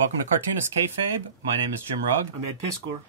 Welcome to Cartoonist Kayfabe. My name is Jim Rugg. I'm Ed Piskor.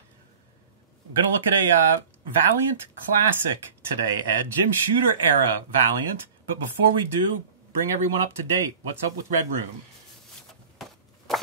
I'm going to look at a Valiant classic today, Ed. Jim Shooter era Valiant. But before we do, bring everyone up to date. What's up with Red Room?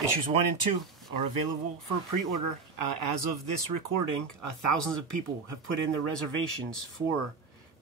Issues 1 and 2 are available for pre-order. As of this recording, thousands of people have put in their reservations for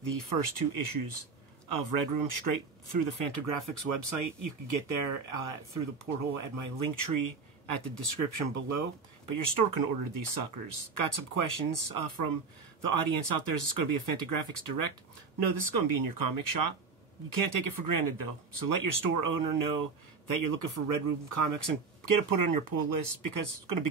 the first 2 issues of Red Room straight through the Fantagraphics website. You can get there through the portal at my link tree at the description below. But your store can order these suckers. Got some questions from the audience out there. Is this going to be a Fantagraphics Direct? No, this is going to be in your comic shop. You can't take it for granted, though. So let your store owner know that you're looking for Red Room comics and get it put on your pull list because it's going to be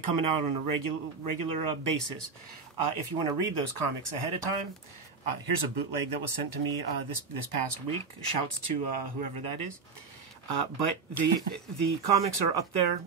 coming out on a regular basis. If you want to read those comics ahead of time, here's a bootleg that was sent to me this past week. Shouts to whoever that is. But the comics are up there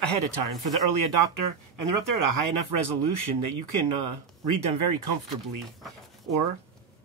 ahead of time for the early adopter, and they're up there at a high enough resolution that you can read them very comfortably, or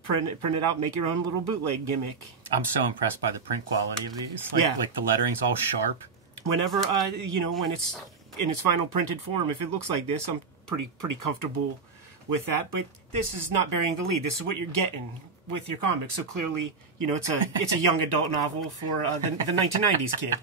print it out, make your own little bootleg gimmick. I'm so impressed by the print quality of these. Yeah. Like the lettering's all sharp. Whenever when it's in its final printed form, if it looks like this, I'm pretty comfortable with that. But this is not bearing the lead. This is what you're getting with your comics. So clearly, it's a young adult novel for the 1990s kid.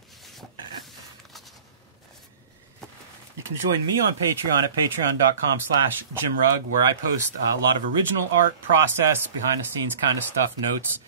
You can join me on Patreon at patreon.com/JimRugg, where I post a lot of original art, process, behind-the-scenes kind of stuff, notes,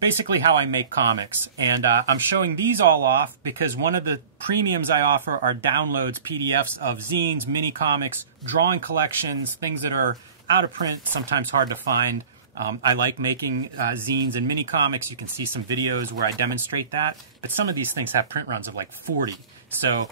basically how I make comics. And I'm showing these all off because one of the premiums I offer are downloads, PDFs of zines, mini comics, drawing collections, things that are out of print, sometimes hard to find. I like making zines and mini comics. You can see some videos where I demonstrate that. But some of these things have print runs of like 40. So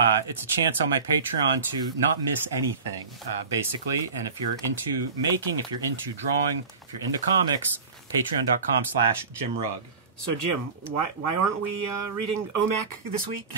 it's a chance on my Patreon to not miss anything, basically. And if you're into making, if you're into drawing, if you're into comics, patreon.com/JimRugg. So, Jim, why aren't we reading OMAC this week?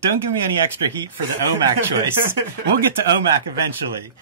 Don't give me any extra heat for the OMAC choice. We'll get to OMAC eventually.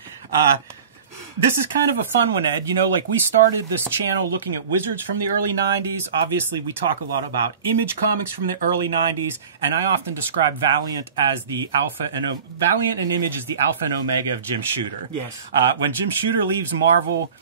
This is kind of a fun one, Ed. We started this channel looking at Wizards from the early 90s. Obviously, we talk a lot about Image comics from the early 90s, and I often describe Valiant as the alpha and Valiant and Image is the alpha and omega of Jim Shooter. Yes. When Jim Shooter leaves Marvel,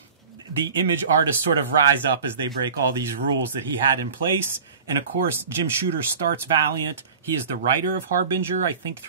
the Image artists sort of rise up as they break all these rules that he had in place. And, of course, Jim Shooter starts Valiant. He is the writer of Harbinger, I think,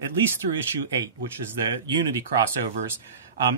at least through issue 8, which is the Unity crossovers.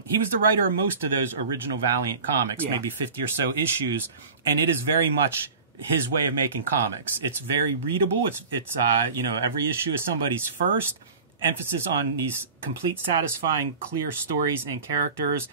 He was the writer of most of those original Valiant comics, maybe 50 or so issues, and it is very much his way of making comics. It's very readable. It's every issue is somebody's first. Emphasis on these complete, satisfying, clear stories and characters.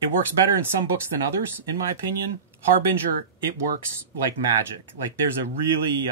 It works better in some books than others, in my opinion. Harbinger, it works like magic. Like, there's a really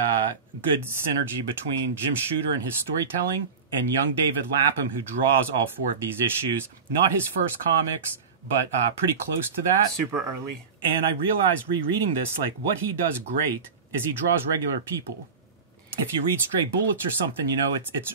good synergy between Jim Shooter and his storytelling and young David Lapham, who draws all 4 of these issues. Not his first comics, but pretty close to that. Super early. And I realized rereading this, what he does great is he draws regular people. If you read Stray Bullets or something, it's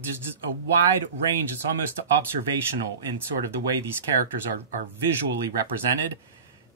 just a wide range. It's almost observational in sort of the way these characters are visually represented.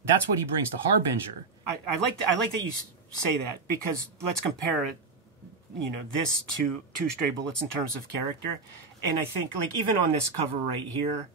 That's what he brings to Harbinger. I like that you say that, because let's compare it, this to Stray Bullets in terms of character. And I think, even on this cover right here,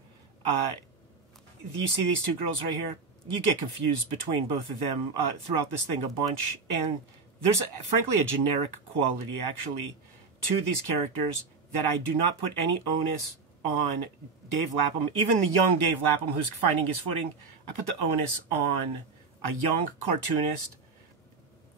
you see these 2 girls right here? You get confused between both of them throughout this thing a bunch. And there's, frankly, a generic quality, actually, to these characters that I do not put any onus on Dave Lapham, even the young Dave Lapham who's finding his footing. I put the onus on a young cartoonist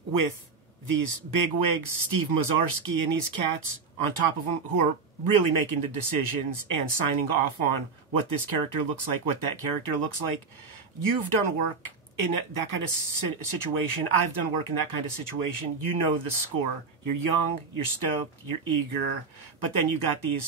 with these bigwigs, Steve Mazarski and these cats on top of him, who are really making the decisions and signing off on what this character looks like, what that character looks like. You've done work in that kind of situation. I've done work in that kind of situation. You know the score. You're young, you're stoked, you're eager, but then you got the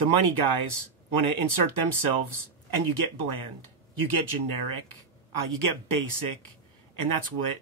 money guys want to insert themselves, and you get bland. You get generic, you get basic, and that's what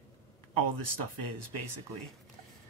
all this stuff is, basically.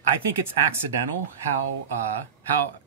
I think it's accidental how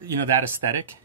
that aesthetic,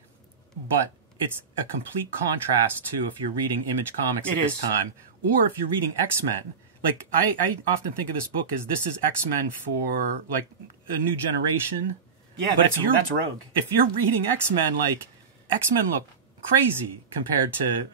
but it's a complete contrast to if you're reading Image comics at this time, or if you're reading X-Men. like I often think of this book as this is X-Men for like a new generation. Yeah, but that's Rogue. If you're reading X-Men, like X-Men look crazy compared to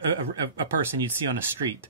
a person you'd see on a street.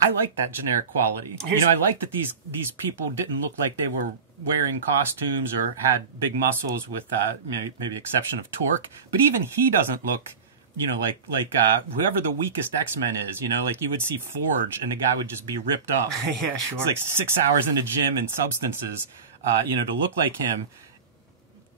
I like that generic quality. I like that these people didn't look like they were wearing costumes or had big muscles with maybe the exception of Torque. But even he doesn't look, like whoever the weakest X-Men is. Like you would see Forge and the guy would just be ripped up. Yeah, sure. It's like 6 hours in the gym and substances, to look like him.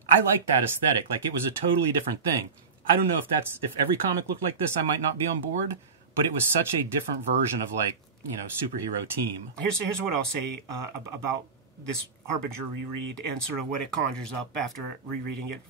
I like that aesthetic. Like it was a totally different thing. I don't know if every comic looked like this, I might not be on board. But it was such a different version of superhero team. Here's what I'll say about this Harbinger reread and sort of what it conjures up after rereading it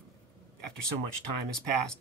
after so much time has passed.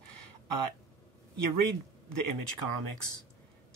You read the Image comics,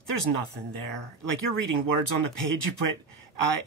there's nothing there. Like you're reading words on the page, but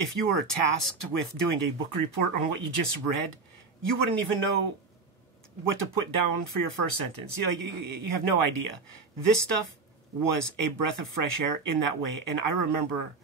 if you were tasked with doing a book report on what you just read, you wouldn't even know what to put down for your first sentence. You have no idea. This stuff was a breath of fresh air in that way. And I remember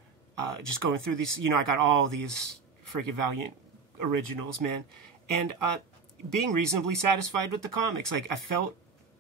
just going through these, I got all these freaking Valiant originals, man. And being reasonably satisfied with the comics. Like, I felt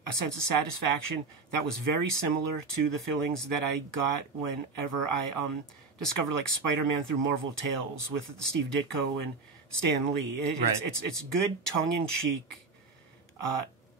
a sense of satisfaction that was very similar to the feelings that I got whenever I discovered, like, Spider-Man Through Marvel Tales with Steve Ditko and Stan Lee. It's good, tongue-in-cheek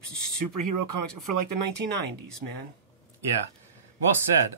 superhero comics for, like, the 1990s, man. Yeah, well said.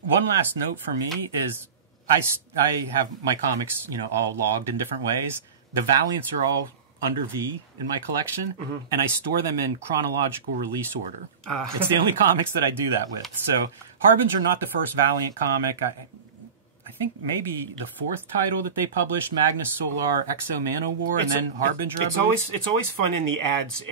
One last note for me is I have my comics, all logged in different ways. The Valiants are all under V in my collection, and I store them in chronological release order. It's the only comics that I do that with. So Harbinger, not the first Valiant comic. I think maybe the fourth title that they published, Magnus Solar Exo Mano War, and then Harbinger. It's always fun in the ads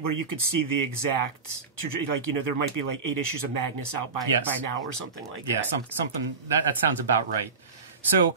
where you could see the exact, there might be like 8 issues of Magnus out by now or something like that. Yeah, something that sounds about right. So,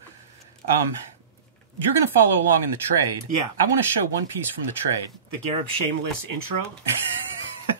you're going to follow along in the trade. Yeah. I want to show one piece from the trade. The Gareb Shameless intro.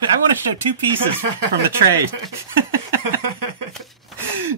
I want to show 2 pieces from the trade.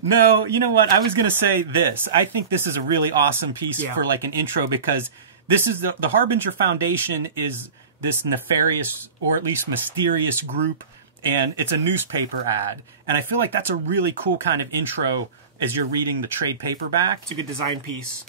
No, you know what? I was going to say this. I think this is a really awesome piece for like an intro because this is the Harbinger Foundation is this nefarious or at least mysterious group, and it's a newspaper ad. And I feel like that's a really cool kind of intro as you're reading the trade paperback. It's a good design piece.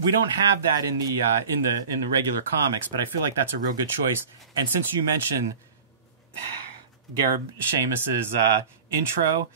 We don't have that in the regular comics, but I feel like that's a real good choice. And since you mentioned Gareb Shamus's intro,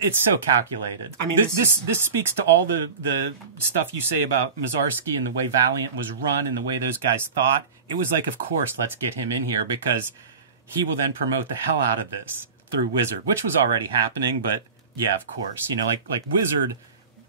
it's so calculated. I mean, this speaks to all the stuff you say about Mazarsky and the way Valiant was run and the way those guys thought. It was like, of course, let's get him in here because he will then promote the hell out of this through Wizard, which was already happening. But yeah, of course, like Wizard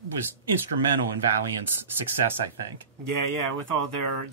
was instrumental in Valiant's success, I think. Yeah, with all their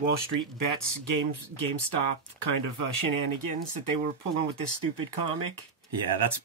Wall Street bets, GameStop kind of shenanigans that they were pulling with this stupid comic. Yeah, that's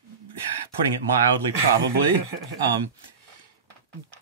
putting it mildly, probably.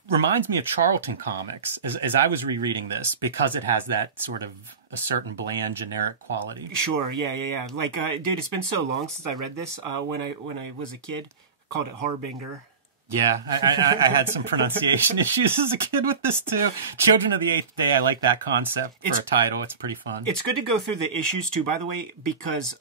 Reminds me of Charlton Comics as I was rereading this because it has that sort of a certain bland, generic quality. Sure, yeah. Like, dude, it's been so long since I read this. When I was a kid, I called it Harbinger. Yeah, I had some pronunciation issues as a kid with this too. Children of the Eighth Day, I like that concept for a title. It's pretty fun. It's good to go through the issues too, by the way, because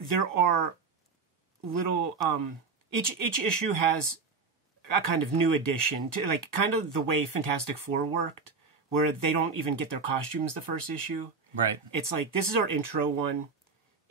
there are little each issue has a kind of new addition to, like, kind of the way Fantastic Four worked, where they don't even get their costumes the first issue. Right. It's like, this is our intro one.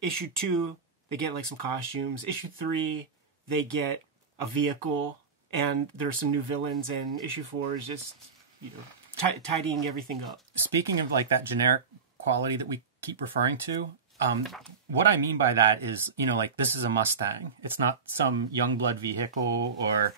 Issue 2, they get like some costumes. Issue 3, they get a vehicle, and there's some new villains. And issue 4 is just, tidying everything up. Speaking of like that generic quality that we keep referring to, what I mean by that is, like, this is a Mustang. It's not some Youngblood vehicle or,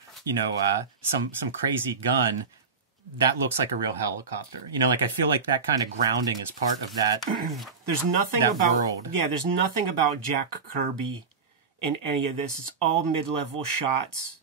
some crazy gun that looks like a real helicopter. Like, I feel like that kind of grounding is part of that. There's nothing about world. Yeah, there's nothing about Jack Kirby in any of this. It's all mid-level shots.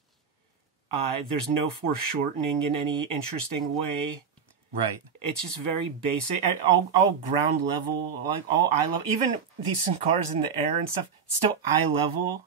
There's no foreshortening in any interesting way. Right. It's just very basic, all ground level, like all eye level. Even these cars in the air and stuff, still eye level.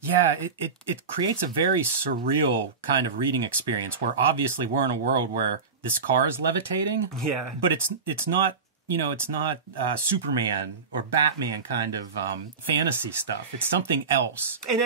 Yeah, it creates a very surreal kind of reading experience where obviously we're in a world where this car is levitating. Yeah. But it's not, it's not Superman or Batman kind of fantasy stuff. It's something else. And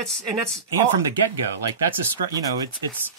From the get-go, like that's it's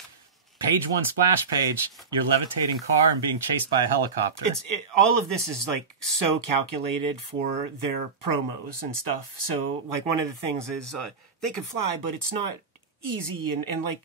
page one splash page, you're levitating car and being chased by a helicopter. All of this is like so calculated for their promos and stuff. So like one of the things is they could fly, but it's not easy, and like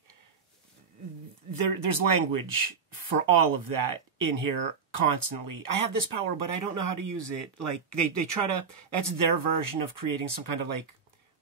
there's language for all of that in here constantly. I have this power, but I don't know how to use it. Like they try to, that's their version of creating some kind of like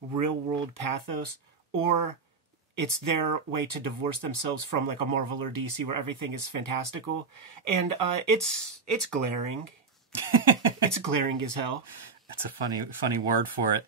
real world pathos, or it's their way to divorce themselves from like a Marvel or DC where everything is fantastical. And it's glaring. It's glaring as hell. That's a funny word for it.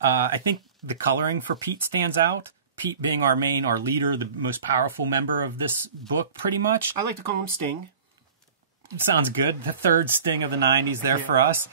I think the coloring for Pete stands out. Pete being our leader, the most powerful member of this book, pretty much. I like to call him Sting. Sounds good. The third Sting of the 90s there for us.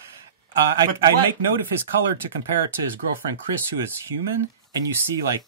I make note of his color to compare it to his girlfriend Chris, who is human, and you see like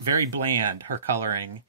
very bland her coloring,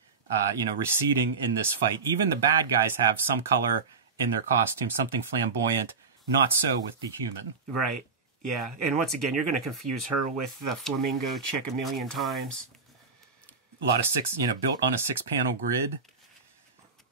receding in this fight. Even the bad guys have some color in their costume, something flamboyant. Not so with the human. Right. Yeah. And once again, you're going to confuse her with the flamingo chick a million times. A lot of built on a 6-panel grid.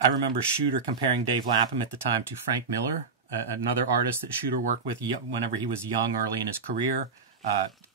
I remember Shooter comparing Dave Lapham at the time to Frank Miller, another artist that Shooter worked with whenever he was young, early in his career.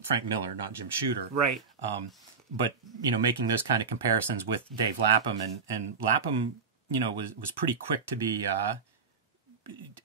Frank Miller, not Jim Shooter. Right. But, making those kind of comparisons with Dave Lapham, and Lapham, was pretty quick to be,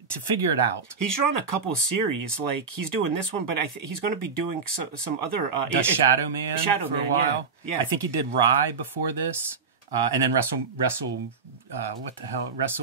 to figure it out. He's drawn a couple series, like he's doing this one, but he's going to be doing some other... Shadow Man for a while. Yeah. I think he did Rye before this. And then Wrestle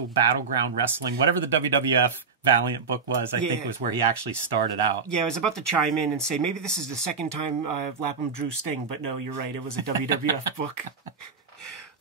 Battleground Wrestling, whatever the WWF Valiant book was, I think was where he actually started out. Yeah, I was about to chime in and say, maybe this is the second time Lapham drew Sting, but no, you're right, it was a WWF book.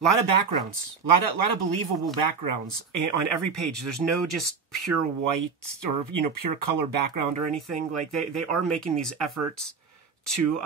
A lot of backgrounds, a lot of believable backgrounds on every page. There's no just pure white or pure color background or anything. Like they are making these efforts to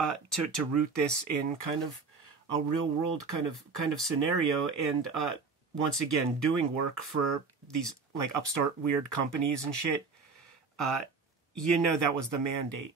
root this in kind of a real world kind of scenario, and once again doing work for these like upstart weird companies and shit. That was the mandate.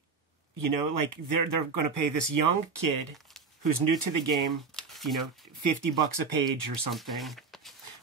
Like they're going to pay this young kid who's new to the game, $50 a page or something.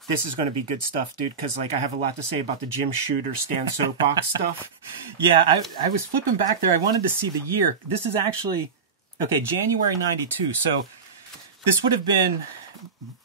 This is going to be good stuff, dude, because like I have a lot to say about the Jim Shooter Stan Soapbox stuff. Yeah, I was flipping back there. I wanted to see the year. This is actually, January 92. So this would have been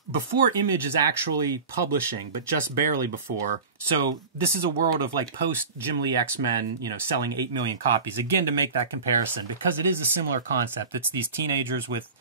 before Image is actually publishing, but just barely before. So this is a world of like post Jim Lee X-Men, selling 8 million copies. Again, to make that comparison, because it is a similar concept. It's these teenagers with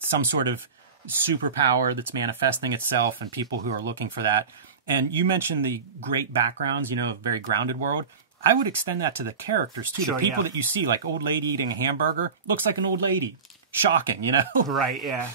some sort of superpower that's manifesting itself and people who are looking for that. And you mentioned the great backgrounds, a very grounded world. I would extend that to the characters too. Sure, the people that you see, like old lady eating a hamburger, looks like an old lady. Shocking, Right, yeah.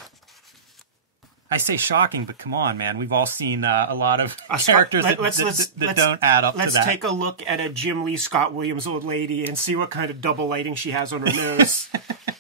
I say shocking, but come on, man. We've all seen a lot of characters that don't add up to that. Let's take a look at a Jim Lee Scott Williams old lady and see what kind of double lighting she has on her nose.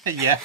Yeah.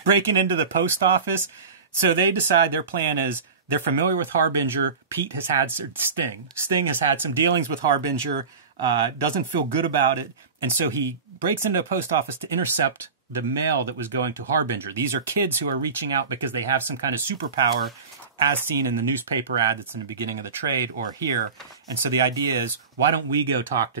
Breaking into the post office. So they decide their plan is they're familiar with Harbinger. Pete has had Sting. Sting has had some dealings with Harbinger, doesn't feel good about it. And so he breaks into a post office to intercept the mail that was going to Harbinger. These are kids who are reaching out because they have some kind of superpower, as seen in the newspaper ad that's in the beginning of the trade or here. And so the idea is, why don't we go talk to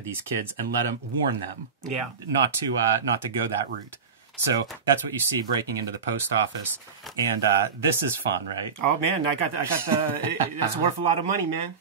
these kids and warn them, not to go that route. So that's what you see breaking into the post office, and this is fun, right? Oh man, I got the. It's worth a lot of money, man.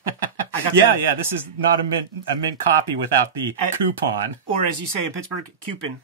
Yeah. This is not a mint copy without the coupon, or as you say in Pittsburgh, coupon.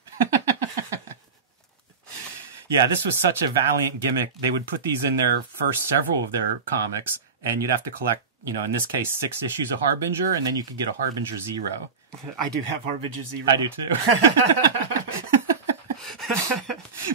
Yeah, this was such a Valiant gimmick. They would put these in their first several of their comics, and you'd have to collect, in this case, 6 issues of Harbinger, and then you could get a Harbinger Zero. I do have Harbinger Zero. I do too.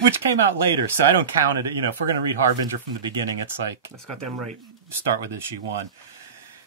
Which came out later, so I don't count it. If we're going to read Harbinger from the beginning, it's like... That's got them right. Start with issue 1.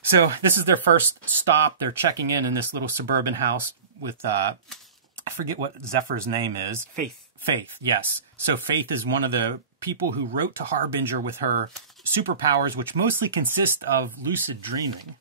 So this is their first stop. They're checking in this little suburban house with... I forget what Zephyr's name is. Faith. Faith, yes. So Faith is one of the people who wrote to Harbinger with her superpowers, which mostly consist of lucid dreaming,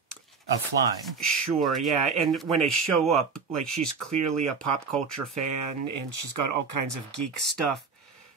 of flying. Sure, yeah. And when they show up, like, she's clearly a pop culture fan, and she's got all kinds of geek stuff.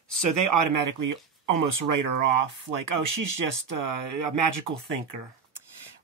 So they automatically almost write her off, like, oh, she's just a magical thinker.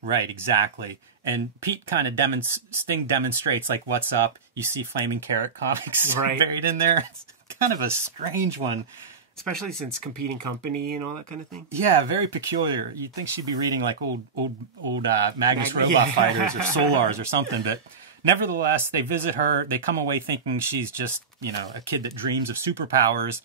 Right, exactly. And Pete kind of Sting demonstrates, like, what's up. You see Flaming Carrot Comics buried in there. It's kind of a strange one. Especially since Competing Company and all that kind of thing. Yeah, very peculiar. You'd think she'd be reading, like, old Magnus Robot Fighters or Solars or something. But nevertheless, they visit her. They come away thinking she's just, you know, a kid that dreams of superpowers.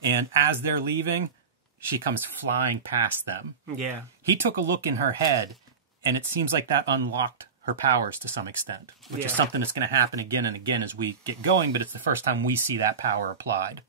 And as they're leaving, she comes flying past them. Yeah. He took a look in her head, and it seems like that unlocked her powers to some extent, which is something that's going to happen again and again as we get going, but it's the first time we see that power applied.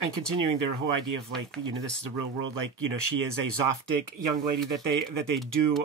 And continuing their whole idea of, like, you know, this is the real world, like, you know, she is a Zoftic young lady that they do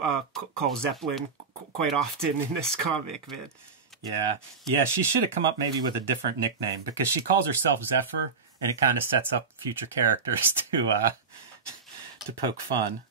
call Zeppelin quite often in this comic, man. Yeah, she should have come up maybe with a different nickname, because she calls herself Zephyr, and it kind of sets up future characters to poke fun.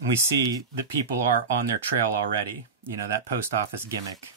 And we see that people are on their trail already. You know, that post office gimmick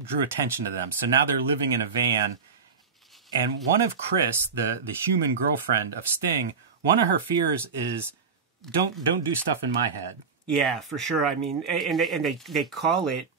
drew attention to them. So now they're living in a van. And one of Chris, the human girlfriend of Sting, one of her fears is, don't do stuff in my head. Yeah, for sure. I mean, and they call it,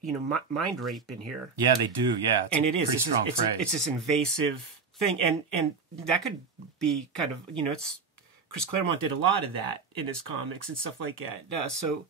you know, mind rape in here. Yeah, they do. Yeah, and it is. Pretty strong phrase. It's this invasive thing, and that could be kind of, you know, it's Chris Claremont did a lot of that in his comics and stuff like that. So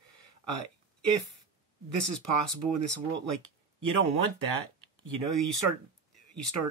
if this is possible in this world, like, you don't want that. You know, you start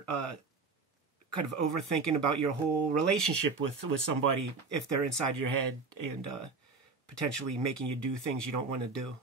kind of overthinking about your whole relationship with somebody if they're inside your head and potentially making you do things you don't want to do.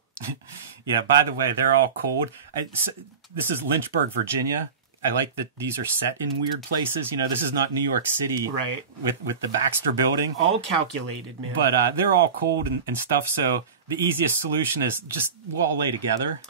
Yeah, by the way, they're all cold. This is Lynchburg, Virginia. I like that these are set in weird places. You know, this is not New York City, right? With the Baxter Building. All calculated, man. But they're all cold and stuff, so the easiest solution is just we'll all lay together.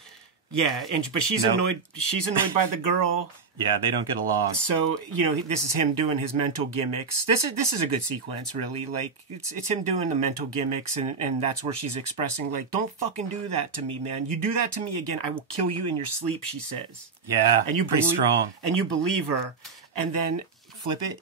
Yeah, but she's annoyed. She's annoyed by the girl. Yeah, they don't get along. So, you know, this is him doing his mental gimmicks. This is a good sequence, really. Like, it's him doing the mental gimmicks, and that's where she's expressing, like, don't fucking do that to me, man. You do that to me again, I will kill you in your sleep, she says. Yeah, and pretty strong. And you believe her. And then flip it.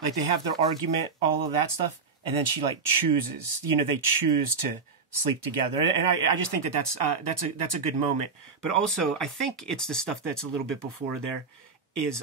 Like, they have their argument, all of that stuff, and then she, like, chooses. You know, they choose to sleep together, and I just think that's a good moment. But also, I think it's the stuff that's a little bit before there is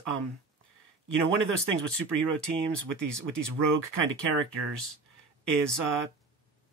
you know, one of those things with superhero teams with these rogue kind of characters is where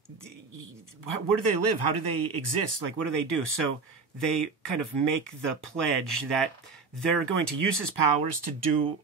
do they live? How do they exist? Like, what do they do? So they kind of make the pledge that they're going to use his powers to do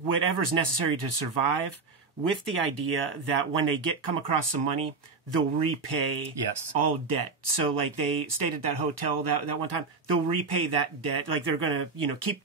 whatever's necessary to survive, with the idea that when they come across some money, they'll repay all debt. So, like, they stayed at that hotel that one time, they'll repay that debt. Like, they're gonna, you know, keep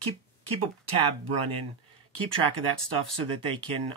a tab running, keep track of that stuff so that they can,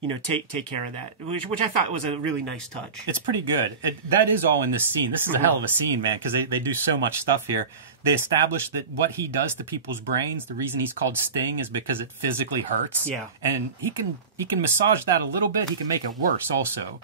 you know, take care of that. Which I thought was a really nice touch. It's pretty good. That is all in this scene. This is a hell of a scene, man, because they do so much stuff here. They establish that what he does to people's brains, the reason he's called Sting is because it physically hurts. Yeah. And he can massage that a little bit. He can make it worse also.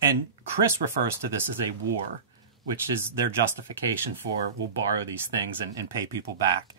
And Chris refers to this as a war, which is their justification for we'll borrow these things and pay people back.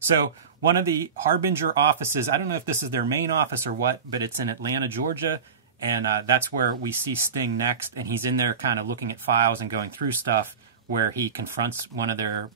So one of the Harbinger offices, I don't know if this is their main office or what, but it's in Atlanta, Georgia. And that's where we see Sting next. And he's in there kind of looking at files and going through stuff, where he confronts one of their,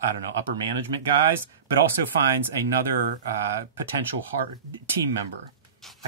I don't know, upper management guys, but also finds another potential team member.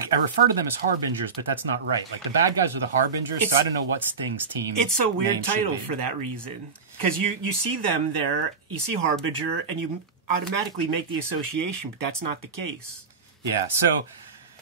I refer to them as Harbingers, but that's not right. Like, the bad guys are the Harbingers, so I don't know what Sting's team It's a weird title for that reason. Because you see them there, you see Harbinger, and you automatically make the association, but that's not the case. Yeah, so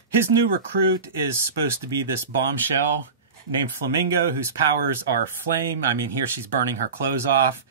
his new recruit is supposed to be this bombshell named Flamingo, whose powers are flame. I mean, here she's burning her clothes off.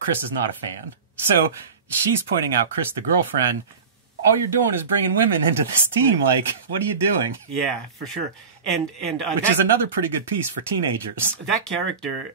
Chris is not a fan. So she's pointing out, Chris, the girlfriend, all you're doing is bringing women into this team. Like, what are you doing? Yeah, for sure. Which is another pretty good piece for teenagers. That character,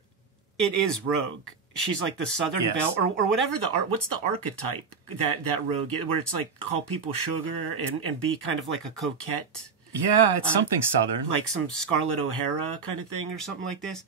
it is rogue. she's like the Southern Yes. Belle, or whatever what's the archetype that Rogue is, where it's like call people sugar and be kind of like a coquette, Yeah, it's something Southern. like some Scarlett O'Hara kind of thing or something like this.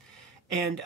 And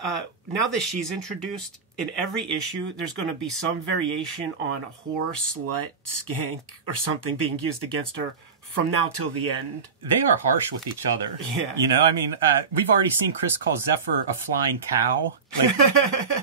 now that she's introduced, in every issue, there's going to be some variation on whore, slut, skank, or something being used against her from now till the end. They are harsh with each other. Yeah. You know, I mean, we've already seen Chris call Zephyr a flying cow. Like,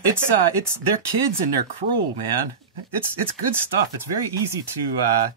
it's they're kids and they're cruel, man. It's good stuff. It's very easy to, I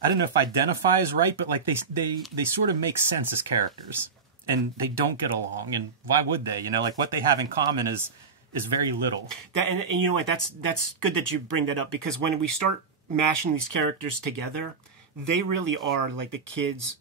don't know if identify is right, but like they sort of make sense as characters. And they don't get along, and why would they? You know, like what they have in common is very little. And you know what? That's good that you bring that up, because when we start mashing these characters together, they really are like the kids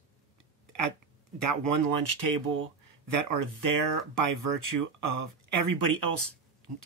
at that one lunch table that are there by virtue of everybody else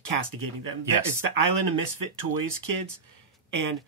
castigating them. Yes. It's the Island of Misfit Toys kids, and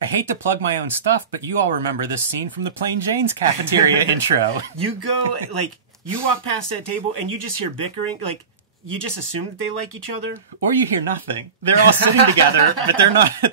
I hate to plug my own stuff, but you all remember this scene from the Plain Jane's cafeteria intro. you go like. You walk past that table and you just hear bickering, like you just assume that they like each other, Or you hear nothing. They're all sitting together, but they're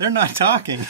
not talking.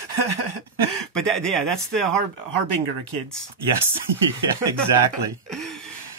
But that's the Harbinger kids. Yes, yeah, exactly.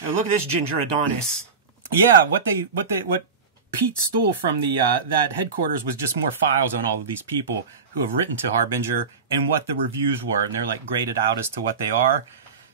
Look at this Ginger Adonis. Yeah, what Pete stole from the that headquarters was just more files on all of these people who have written to Harbinger and what the reviews were, and they're like graded out as to what they are.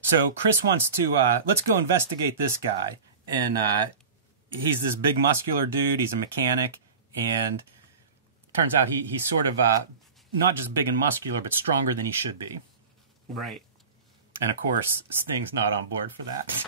So Chris wants to, let's go investigate this guy. And he's this big muscular dude. He's a mechanic. And turns out he's sort of not just big and muscular, but stronger than he should be. Right. And, of course, Sting's not on board for that.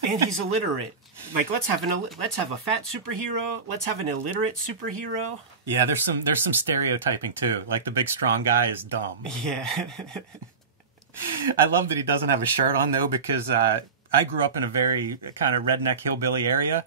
And he's illiterate. Like, let's have a fat superhero. Let's have an illiterate superhero. Yeah, there's some stereotyping, too. Like, the big strong guy is dumb. Yeah. I love that he doesn't have a shirt on, though, because I grew up in a very kind of redneck hillbilly area.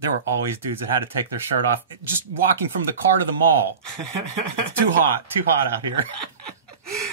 There were always dudes that had to take their shirt off just walking from the car to the mall. It's too hot out here.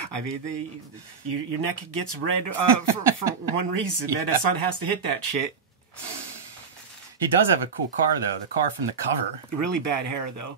I mean, your neck gets red for one reason, man. The sun has to hit that shit. He does have a cool car, though. The car from the cover. Really bad hair, though.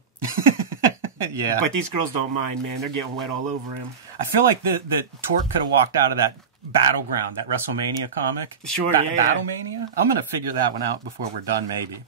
Yeah. But these girls don't mind, man. They're getting wet all over him. I feel like the Torque could have walked out of that Battleground, that WrestleMania comic. Sure, Battlemania? I'm going to figure that one out before we're done, maybe.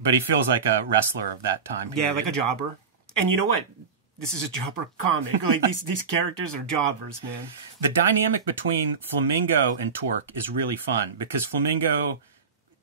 But he feels like a wrestler of that time period. Yeah, like a jobber. And you know what? This is a jobber comic. Like these characters are jobbers, man. The dynamic between Flamingo and Torque is really fun because Flamingo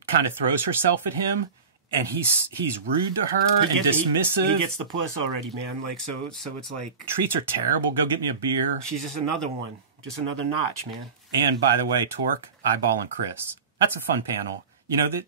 kind of throws herself at him, and he's rude to her and dismissive. He gets the puss already, man. Like so it's like treats her terrible. Go get me a beer. She's just another one, just another notch, man. And by the way, Torque eyeballing Chris. That's a fun panel. You know that.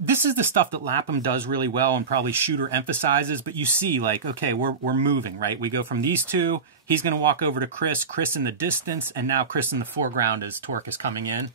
This is the stuff that Lapham does really well and probably Shooter emphasizes, but you see, like, okay, we're moving, right? We go from these two, he's going to walk over to Chris in the distance, and now Chris in the foreground as Torque is coming in.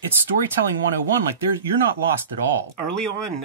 It's storytelling 101. Like, you're not lost at all. Early on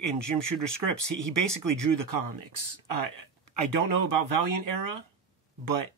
in Jim Shooter's scripts, he basically drew the comics. I don't know about Valiant era, but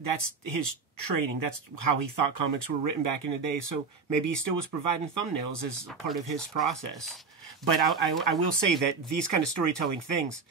that's his training. That's how he thought comics were written back in the day, so maybe he still was providing thumbnails as part of his process. But I will say that these kind of storytelling things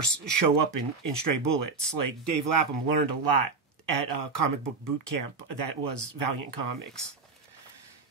show up in Stray Bullets. Like, Dave Lapham learned a lot at comic book boot camp that was Valiant Comics.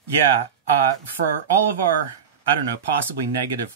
Yeah, for all of our, I don't know, possibly negative,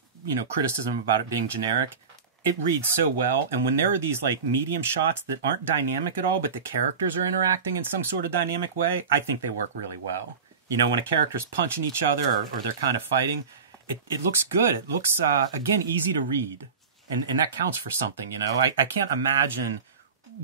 criticism about it being generic, it reads so well. And when there are these like medium shots that aren't dynamic at all, but the characters are interacting in some sort of dynamic way, I think they work really well. When a character's punching each other or they're kind of fighting, it looks good. It looks, again, easy to read. And that counts for something, I can't imagine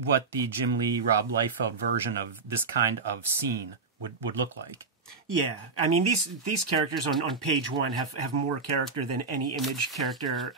what the Jim Lee, Rob Liefeld version of this kind of scene would look like. Yeah. I mean, these characters on page one have more character than any Image character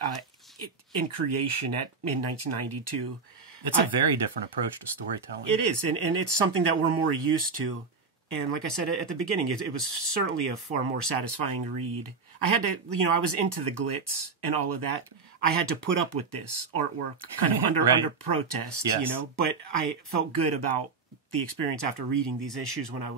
in creation in 1992. It's a very different approach to storytelling. It is, and it's something that we're more used to. And like I said at the beginning, it was certainly a far more satisfying read. I had to, I was into the glitz and all of that. I had to put up with this artwork kind of under right. under protest, yes. But I felt good about the experience after reading these issues when I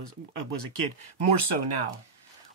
was a kid. More so now.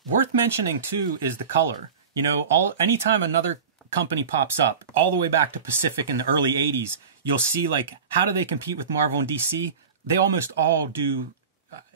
Worth mentioning too is the color. Anytime another company pops up, all the way back to Pacific in the early 80s, you'll see, like, how do they compete with Marvel and DC? They almost all do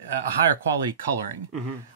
a higher quality coloring.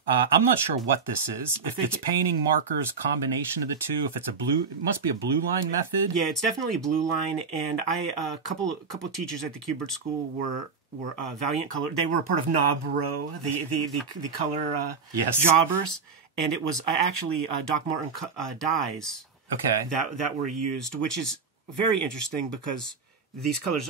I'm not sure what this is. If it's painting, markers, combination of the two. If it's a blue, it must be a blue line method. Yeah, it's definitely blue line. And a couple teachers at the Kubert School were Valiant Color. They were a part of Nobro, the color jobbers, and it was actually Doc Martin dyes. Okay. That were used, which is very interesting because these colors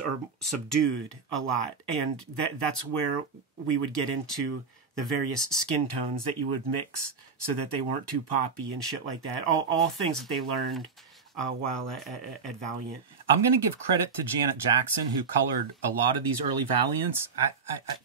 are subdued a lot, and that's where we would get into the various skin tones that you would mix so that they weren't too poppy and shit like that. All things that they learned while at Valiant. I'm going to give credit to Janet Jackson, who colored a lot of these early Valiants. I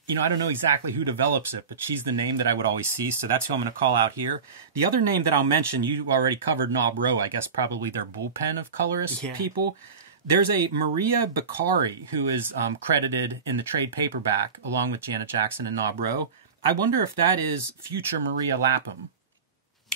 don't know exactly who develops it, but she's the name that I would always see, so that's who I'm going to call out here. The other name that I'll mention, you already covered Nobro, I guess probably their bullpen of colorist people. There's a Maria Beccari who is credited in the trade paperback along with Janet Jackson and Nobro. I wonder if that is future Maria Lapham.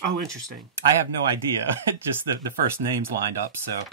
Oh, interesting. I have no idea. Just the first names lined up, so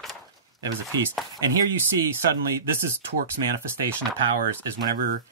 it was a piece. And here you see suddenly, this is Torque's manifestation of powers, is whenever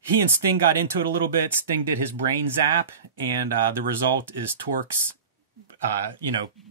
he and Sting got into it a little bit, Sting did his brain zap, and the result is Torque's,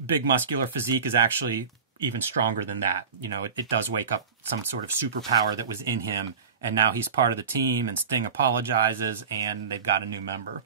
big muscular physique is actually even stronger than that. It does wake up some sort of superpower that was in him, and now he's part of the team, and Sting apologizes, and they've got a new member.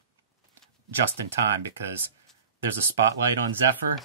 Just in time, because there's a spotlight on Zephyr.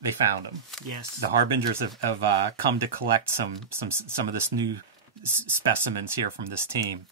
They found him. Yes. The Harbingers have come to collect some of this new specimens here from this team.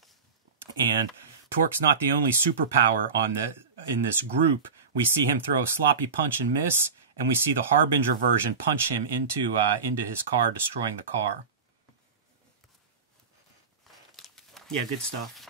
And Torque's not the only superpower in this group. We see him throw a sloppy punch and miss, and we see the Harbinger version punch him into his car, destroying the car. Yeah, good stuff.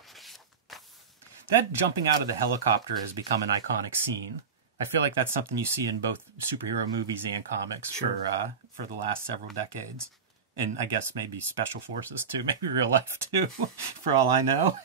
That jumping out of the helicopter has become an iconic scene. I feel like that's something you see in both superhero movies and comics for the last several decades. And I guess maybe special forces too, maybe real life too, for all I know.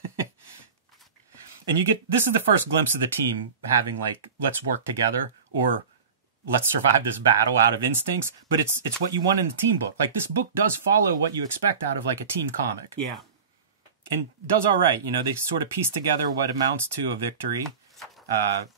And this is the first glimpse of the team having, like, let's work together, or let's survive this battle out of instincts. But it's what you want in the team book. Like, this book does follow what you expect out of, like, a team comic. Yeah. And does all right. They sort of piece together what amounts to a victory,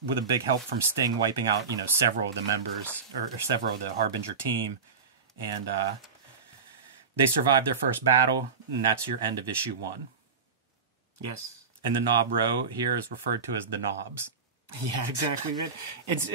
with a big help from Sting wiping out, several of the members, or several of the Harbinger team. And they survive their first battle, and that's your end of issue 1. Yes. And the Nobro here is referred to as the Knobs. Yeah, exactly, man.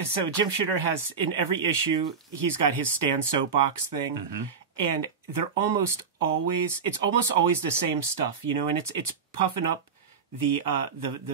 So Jim Shooter has, in every issue, he's got his Stan Soapbox thing. Mm-hmm. And it's almost always the same stuff, and it's puffing up the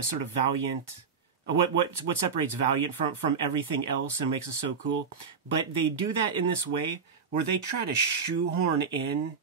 sort of Valiant, what separates Valiant from everything else and makes it so cool. But they do that in this way where they try to shoehorn in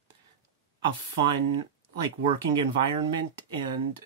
a fun, like, working environment and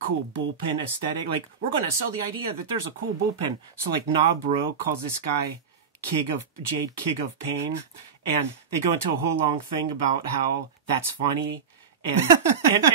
cool bullpen aesthetic. Like, we're going to sell the idea that there's a cool bullpen. So, like, Nobro calls this guy King of Pain, and they go into a whole long thing about how that's funny. And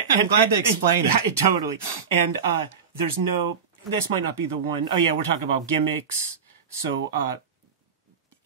I'm glad they explained it. Yeah, totally. And this might not be the one. Oh, yeah, we're talking about gimmicks. So,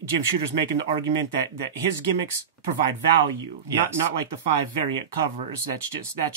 Jim Shooter's making the argument that his gimmicks provide value, yes. not like the 5 variant covers. That's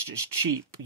just cheap.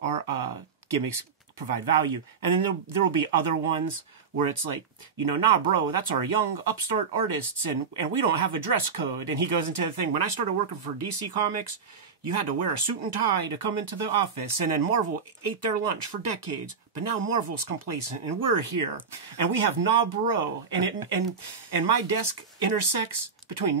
Our gimmicks provide value, and then there will be other ones where it's like, nah, bro, that's our young upstart artists, and we don't have a dress code. And he goes into the thing. When I started working for DC Comics, you had to wear a suit and tie to come into the office, and then Marvel ate their lunch for decades. But now Marvel's complacent, and we're here, and we have Nobro, and my desk intersects between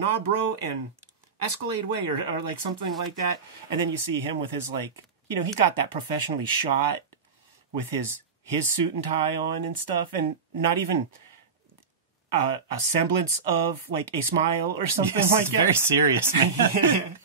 Nobro and Escalade Way, or like something like that. And then you see him with his, like, he got that professionally shot with his suit and tie on and stuff, and not even a semblance of, like, a smile or something like that. Very serious, man.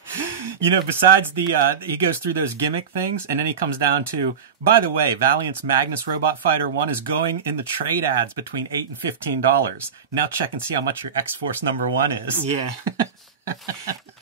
Besides he goes through those gimmick things, and then he comes down to, by the way, Valiant's Magnus Robot Fighter 1 is going in the trade ads between $8 and $15. Now check and see how much your X-Force number 1 is. Yeah.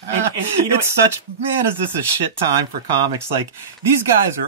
and it's such, man, is this a shit time for comics? Like, these guys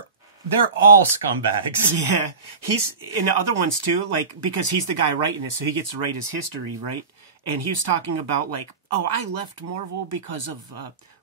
they're all scumbags. Yeah. He's in the other ones too, like, because he's the guy writing this, so he gets to write his history, right? and he was talking about like, oh, I left Marvel because of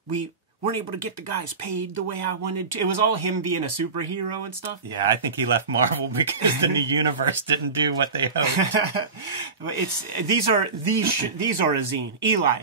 we weren't able to get the guys paid the way I wanted to. It was all him being a superhero and stuff. Yeah, I think he left Marvel because the new universe didn't do what they hoped. These are a zine. Eli.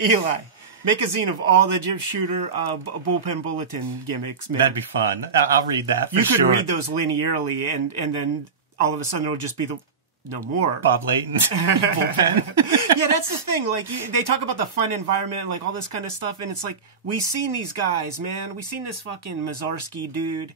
Eli. Make a zine of all the Jim Shooter bullpen bulletin gimmicks, man. That'd be fun. I'll read that for sure. You could read those linearly, and then all of a sudden it'll just be no more. Bob Layton's bullpen. Yeah, that's the thing. Like, they talk about the fun environment and like all this kind of stuff, and it's like, we seen these guys, man. We seen this fucking Mazarsky dude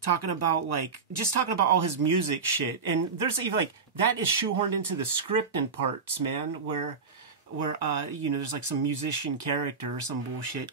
talking about all his music shit, and there's even like that is shoehorned into the script in parts, man, where there's like some musician character or some bullshit.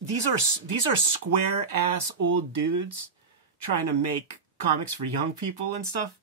These are square ass old dudes trying to make comics for young people and stuff,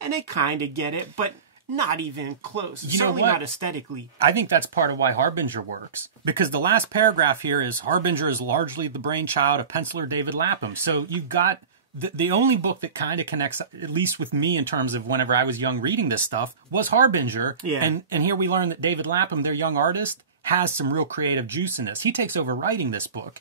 and they kind of get it, but not even close. Certainly not aesthetically. I think that's part of why Harbinger works, because the last paragraph here is Harbinger is largely the brainchild of penciler David Lapham. So you've got the only book that kind of connects, at least with me in terms of whenever I was young reading this stuff, was Harbinger. Yeah. And here we learn that David Lapham, their young artist, has some real creative juice in this. He takes over writing this book.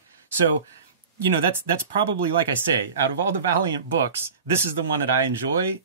So, that's probably, like I say, out of all the Valiant books, this is the one that I enjoy.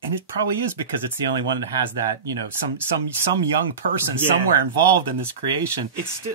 And it probably is because it's the only one that has that, some young person somewhere involved in this creation.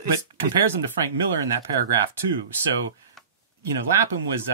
But compares him to Frank Miller in that paragraph too. So, Lapham was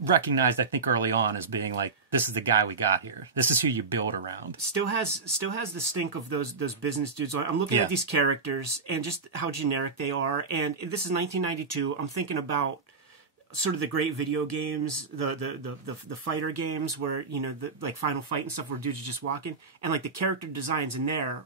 recognized, I think, early on as being like, this is the guy we got here. This is who you build around. Still has the stink of those business dudes. I'm looking at these characters and just how generic they are. And this is 1992. I'm thinking about sort of the great video games, the fighter games where, like Final Fight and stuff where dudes are just walking. And like the character designs in there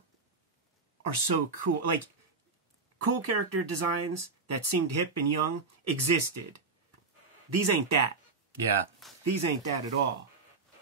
are so cool. Like cool character designs that seemed hip and young existed. These ain't that. Yeah. These ain't that at all.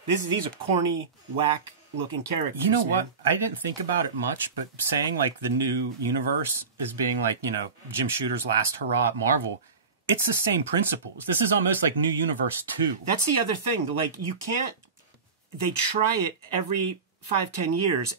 These are corny, whack looking characters. You know what? I didn't think about it much, but saying like the new universe is being like, Jim Shooter's last hurrah at Marvel, it's the same principles. This is almost like New Universe 2. That's the other thing. Like, you can't... They try it every 5-10 years.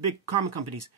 Big comic companies.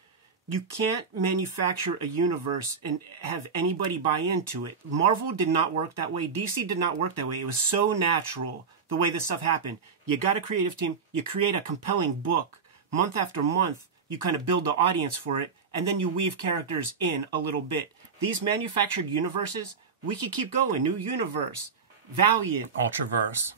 You can't manufacture a universe and have anybody buy into it. Marvel did not work that way. DC did not work that way. It was so natural the way this stuff happened. You got a creative team. You create a compelling book. Month after month, you kind of build the audience for it, and then you weave characters in a little bit. These manufactured universes... We could keep going. New Universe, Valiant, Ultraverse.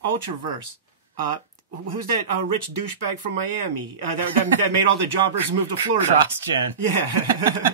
Who's that rich douchebag from Miami that made all the jobbers move to Florida? CrossGen. Yeah.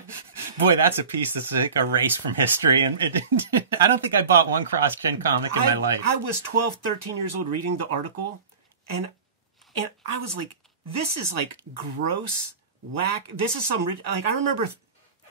Boy, that's a piece that's like erased from history. And I don't think I bought one CrossGen comic in my life. I was 12, 13 years old reading the article, and I was like, this is like gross, whack. This is some rich... Like, I remember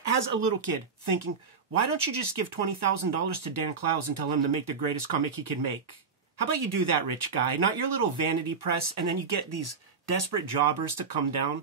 as a little kid thinking... Why don't you just give $20,000 to Dan Clowes and tell him to make the greatest comic he can make? How about you do that, rich guy? Not your little vanity press, and then you get these desperate jobbers to come down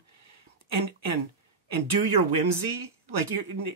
and do your whimsy. Like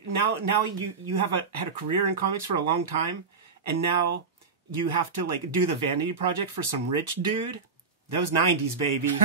now you have had a career in comics for a long time, and now you have to like do the vanity project for some rich dude. Those 90s, baby.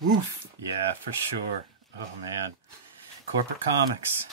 Woof. Yeah, for sure. Oh man, corporate comics.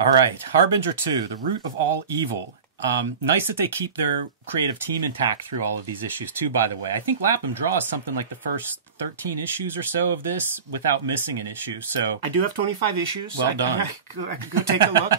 All right, Harbinger 2, The Root of All Evil. Nice that they keep their creative team intact through all of these issues, too, by the way. I think Lapham draws something like the first 13 issues or so of this without missing an issue. So I do have 25 issues. Well done. I could go take a look.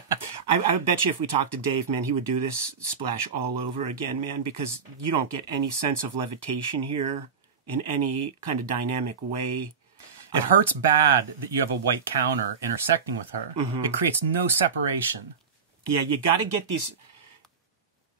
I bet you if we talked to Dave, man, he would do this splash all over again, man, because you don't get any sense of levitation here in any kind of dynamic way. It hurts bad that you have a white counter intersecting with her. Mm-hmm. It creates no separation. Yeah, you got to get these...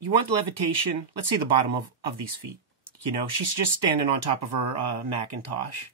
You want levitation? Let's see the bottom of these feet. She's just standing on top of her Macintosh.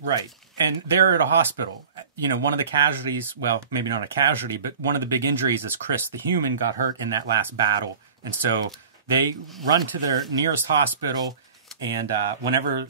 Right. And they're at a hospital. One of the casualties... Well, maybe not a casualty, but one of the big injuries is Chris the Human got hurt in that last battle. And so they run to their nearest hospital, and whenever...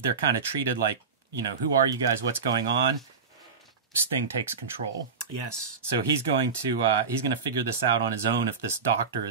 They're kind of treated like, who are you guys? What's going on? Sting takes control. Yes. So he's going to figure this out on his own if this doctor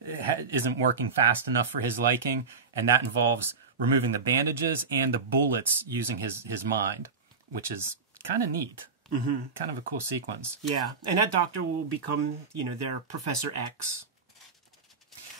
isn't working fast enough for his liking, and that involves removing the bandages and the bullets using his mind, which is kind of neat. Mm-hmm. Kind of a cool sequence. Yeah, and that doctor will become, their Professor X.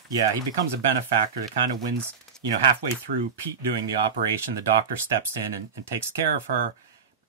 Yeah, he becomes a benefactor that kind of wins, halfway through Pete doing the operation, the doctor steps in and takes care of her.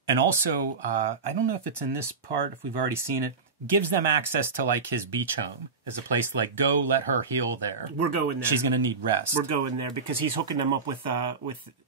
And also, I don't know if it's in this part, if we've already seen it, gives them access to, like, his beach home as a place to, like, go let her heal there. We're going there. She's going to need rest. We're going there because he's hooking them up with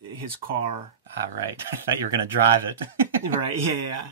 his car. All right. I thought you were going to drive it. Right, yeah.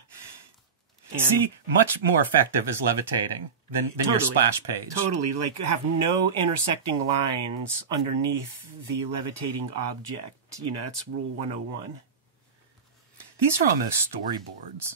And see, much more effective as levitating than your splash page. Totally. Like, have no intersecting lines underneath the levitating object. That's Rule 101. These are almost storyboards.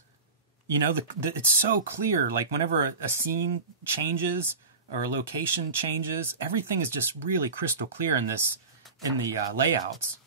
It's so clear. Like, whenever a scene changes or a location changes, everything is just really crystal clear in the layouts.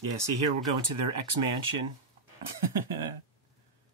Yeah, see, here we're going to their X-Mansion.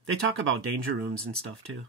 They talk about danger rooms and stuff, too.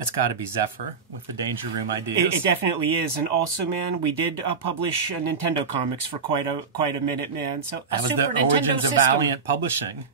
It's got to be Zephyr with the danger room ideas. It definitely is. And also, man, we did publish Nintendo comics for quite a minute, man. So that was Super the Nintendo origins system. of Valiant Publishing.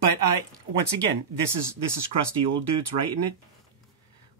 But once again, this is crusty old dudes writing it.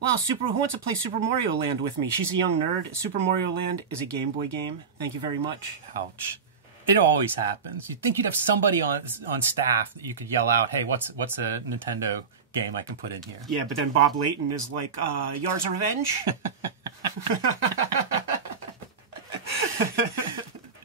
Wow, who wants to play Super Mario Land with me? She's a young nerd. Super Mario Land is a Game Boy game. Thank you very much. Ouch. It always happens. You'd think you'd have somebody on staff that you could yell out, hey, what's a Nintendo game I can put in here? Yeah, but then Bob Layton is like, Yar's Revenge?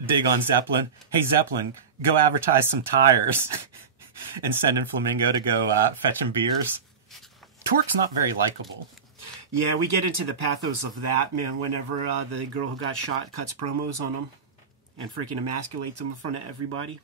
Dig on Zeppelin. Hey, Zeppelin, go advertise some tires and send in Flamingo to go fetch him beers. Torque's not very likable. Yeah, we get into the pathos of that, man, whenever the girl who got shot cuts promos on him and freaking emasculates him in front of everybody.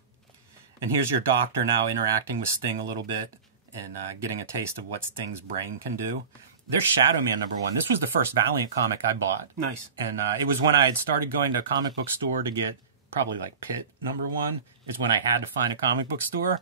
And here's your doctor now interacting with Sting a little bit and getting a taste of what Sting's brain can do. There's Shadow Man #1. This was the first Valiant comic I bought. Nice. And it was when I had started going to a comic book store to get probably like Pit #1 is when I had to find a comic book store.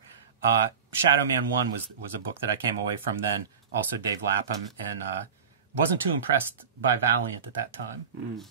Shadow Man 1 was a book that I came away from then, also Dave Lapham, and wasn't too impressed by Valiant at that time. Mm.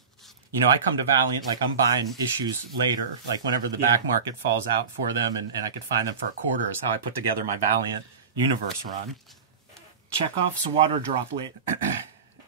I come to Valiant, like, I'm buying issues later, like whenever the back market falls out for them and I could find them for a quarter is how I put together my Valiant Universe run. Chekhov's water droplet.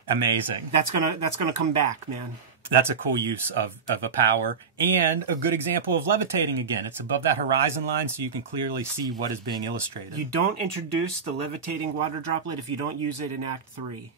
Amazing. That's gonna come back, man. That's a cool use of a power and a good example of levitating again. It's above that horizon line so you can clearly see what is being illustrated. You don't introduce the levitating water droplet if you don't use it in Act 3.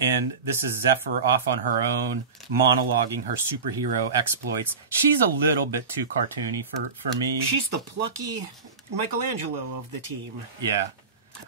And this is Zephyr off on her own, monologuing her superhero exploits. She's a little bit too cartoony for me. She's the plucky Michelangelo of the team. Yeah.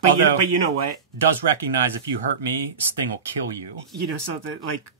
But you know what? Does recognize if you hurt me, Sting will kill you. Something like,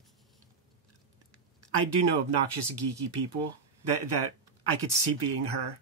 I do know obnoxious, geeky people that I could see being her.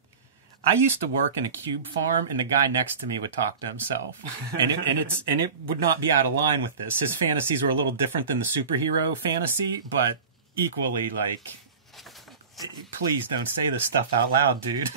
I used to work in a cube farm, and the guy next to me would talk to himself, and it would not be out of line with this. His fantasies were a little different than the superhero fantasy, but equally like, please don't say this stuff out loud, dude.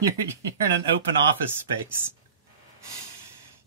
you're in an open office space.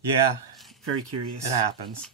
Yeah, very curious. It happens.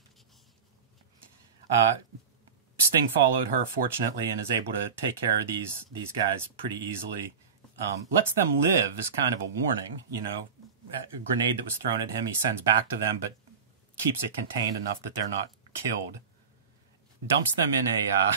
Sting followed her, fortunately, and is able to take care of these guys pretty easily. Lets them live is kind of a warning, a grenade that was thrown at him, he sends back to them, but keeps it contained enough that they're not killed. Dumps them in a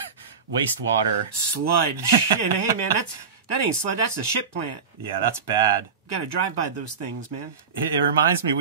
wastewater sludge. And hey, man, that ain't sludge. That's a ship plant. Yeah, that's bad. You got to drive by those things, man. It reminds me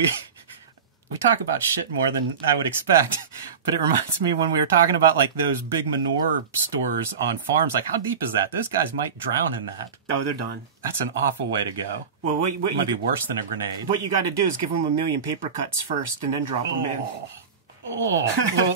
we talk about shit more than I would expect, but it reminds me when we were talking about like those big manure stores on farms, like how deep is that? Those guys might drown in that. Oh, they're done. That's an awful way to go. Well, it might be worse than a grenade. What you got to do is give them 1,000,000 paper cuts first and then drop them in.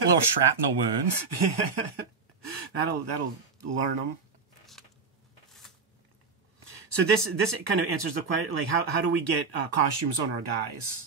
Little shrapnel wounds. That'll learn them. So this kind of answers the question, like how do we get costumes on our guys?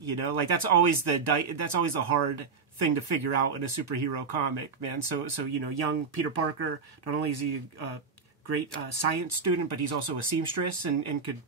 That's always the hard thing to figure out in a superhero comic, man. So young Peter Parker, not only is he a great science student, but he's also a seamstress and could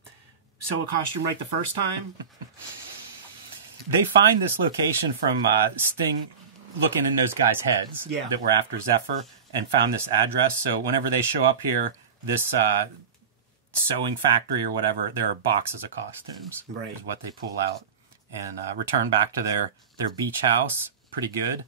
sew a costume right the first time. They find this location from Sting looking in those guys' heads that were after Zephyr, and found this address. So whenever they show up here, this sewing factory or whatever, there are boxes of costumes. Right. Is what they pull out and return back to their beach house. Pretty good.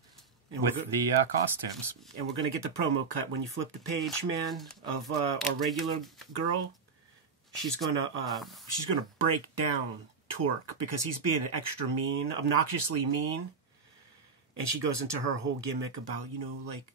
With the costumes. And we're going to get the promo cut. When you flip the page, man, of our regular girl, she's going to break down Torque because he's being extra mean, obnoxiously mean. And she goes into her whole gimmick about, like,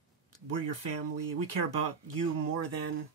we're your family. We care about you more than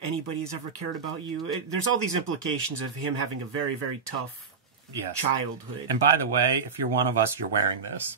anybody has ever cared about you. There's all these implications of him having a very, very tough childhood. And by the way, if you're one of us, you're wearing this.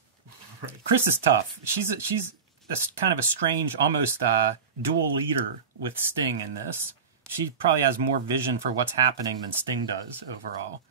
Right. Chris is tough. She's a kind of a strange, almost dual leader with Sting in this. She probably has more vision for what's happening than Sting does overall.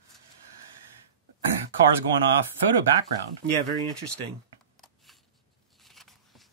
Cars going off. Photo background. Yeah, very interesting.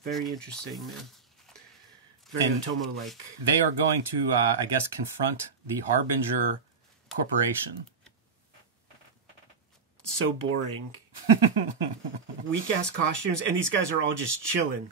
Very interesting, man. Very Otomo-like. They are going to, I guess, confront the Harbinger Corporation. So boring. Weak-ass costumes, and these guys are all just chilling.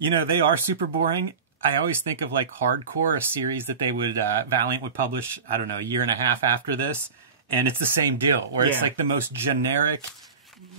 They are super boring. I always think of, like, Hardcore, a series that they would, Valiant would publish, I don't know, a year and a half after this. And it's the same deal, where it's like the most generic,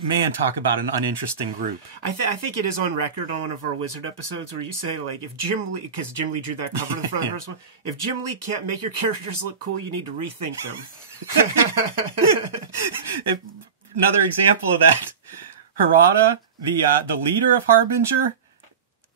man, talk about an uninteresting group. I think it is on record on one of our Wizard episodes where you say, like, if Jim Lee, because Jim Lee drew that cover for the first one, if Jim Lee can't make your characters look cool, you need to rethink them. Another example of that, Harada, the leader of Harbinger.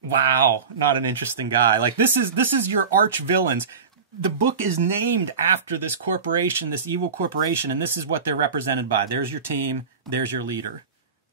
Wow, not an interesting guy. Like, this is your arch villains. The book is named after this corporation, this evil corporation, and this is what they're represented by. There's your team. There's your leader.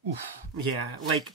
Oof. Yeah, like,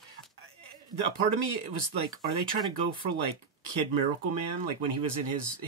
a part of me, it was like, are they trying to go for, like, Kid Miracle Man, like when he was in his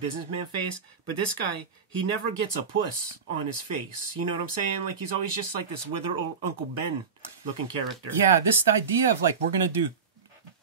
businessman face? But this guy, he never gets a puss on his face. You know what I'm saying? Like, he's always just like this wither old Uncle Ben looking character. Yeah, this idea of, like, we're going to do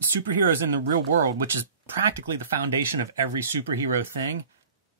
superheroes in the real world, which is practically the foundation of every superhero thing.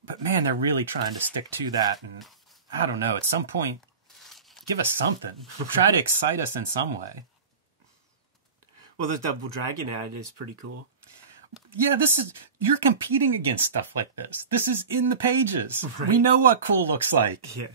But, man, they're really trying to stick to that. And I don't know, at some point, give us something. Try to excite us in some way. Well, the Double Dragon ad is pretty cool. Yeah, you're competing against stuff like this. This is in the pages. Right. We know what cool looks like. Yeah.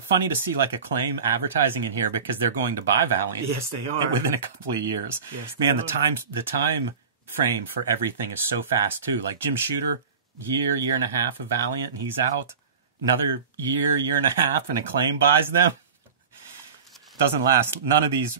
Funny to see, like, Acclaim advertising in here because they're going to buy Valiant. Yes, they are. Within a couple of years. Yes, man, the time frame for everything is so fast too. Like Jim Shooter, year and a half of Valiant, and he's out. Another year and a half, and Acclaim buys them. Doesn't last. None of these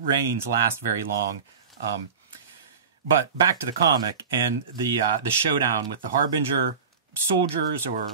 reigns last very long. But back to the comic and the showdown with the Harbinger soldiers, or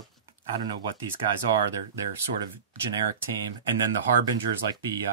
I don't know what these guys are. They're sort of generic team, and then the Harbingers, like the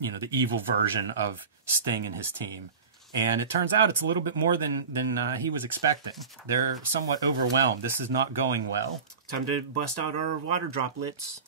the evil version of Sting and his team. And it turns out it's a little bit more than he was expecting. They're somewhat overwhelmed. This is not going well. Time to bust out our water droplets.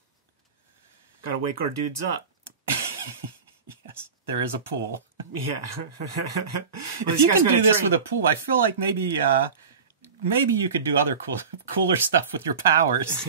Gotta wake our dudes up. Yes, there is a pool. Yeah. If you can do this with a pool, I feel like maybe you could do other cooler stuff with your powers.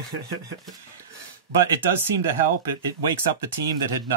But it does seem to help. It wakes up the team that had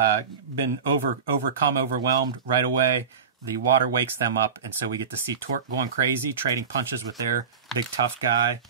been overwhelmed right away. The water wakes them up, and so we get to see Torque going crazy, trading punches with their big tough guy.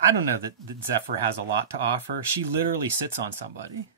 I don't know that Zephyr has a lot to offer. She literally sits on somebody.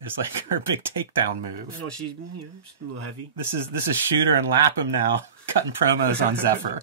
It's like her big takedown move. No, she's a little heavy. This is Shooter and Lapham now cutting promos on Zephyr.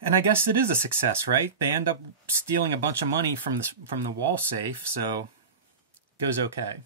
And I guess it is a success, right? They end up stealing a bunch of money from the wall safe, so it goes okay.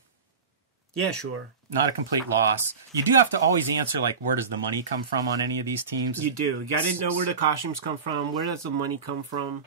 Yeah, sure. Not a complete loss. You do have to always answer, like, where does the money come from on any of these teams? You do. You got to know where the costumes come from. Where does the money come from?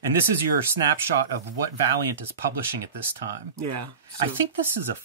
And this is your snapshot of what Valiant is publishing at this time. Yeah. So I think this is a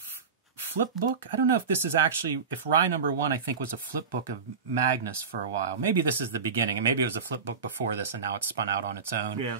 flip book. I don't know if this is actually, if Rye #1, I think, was a flip book of Magnus for a while. Maybe this is the beginning, and maybe it was a flip book before this, and now it's spun out on its own. Yeah.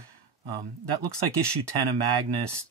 That looks like issue 10 of Magnus,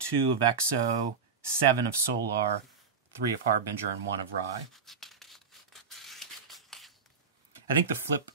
2 of Exo, 7 of Solar, 3 of Harbinger, and 1 of Rye. I think the flip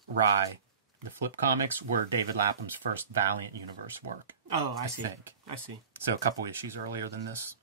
comics were David Lapham's first Valiant universe work. Oh, I see. think. I see. So a couple issues earlier than this.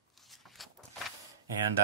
And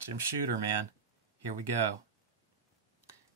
Jim Shooter, man. Here we go.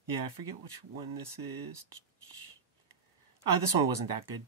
Yeah, I forget which one this is. This one wasn't that good.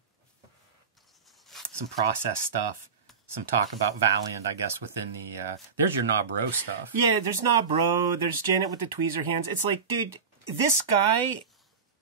Some process stuff. Some talk about Valiant, I guess, within the... there's your Nah Bro stuff. Yeah, there's Nah Bro. There's Janet with the tweezer hands. It's like, dude, this guy,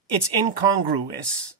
it's incongruous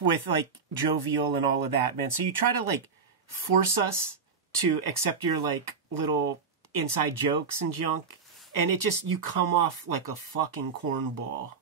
with, like, jovial and all of that, man. So you try to, like, force us to accept your, like, little inside jokes and junk, and it just, you come off like a fucking cornball.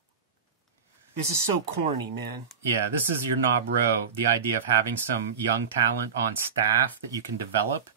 This is so corny, man. Yeah, this is your Nah Bro, the idea of having some young talent on staff that you can develop.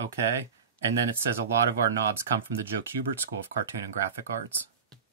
Okay. And then it says a lot of our knobs come from the Joe Kubert School of Cartoon and Graphic Arts.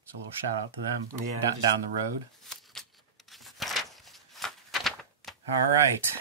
So a little shout out to them down the road. All right.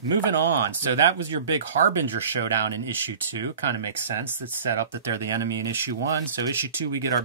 Moving on. So that was your big Harbinger showdown in issue 2. Kind of makes sense. It's set up that they're the enemy in issue 1. So issue 2, we get our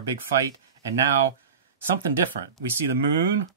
big fight. And now, something different. We see the moon.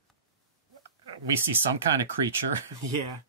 We see some kind of creature. Yeah.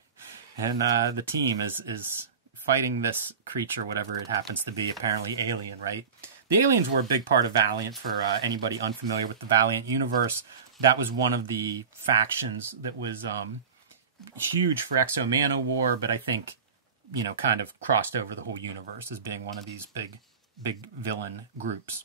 And the team is fighting this creature, whatever it happens to be, apparently alien, right? The aliens were a big part of Valiant for anybody unfamiliar with the Valiant universe. That was one of the factions that was huge for Exo-Mana War, but I think, you know, kind of crossed over the whole universe as being one of these big villain groups.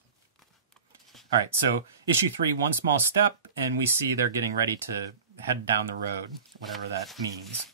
All right, so issue 3, one small step, and we see they're getting ready to head down the road, whatever that means.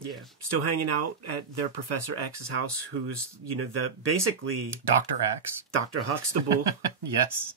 Yeah, still hanging out at their Professor X's house, who's, you know, basically Dr. X. Dr. Huxtable. Yes.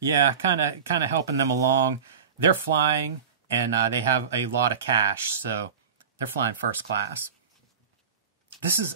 Yeah, kind of helping them along. They're flying, and they have a lot of cash, so they're flying first class.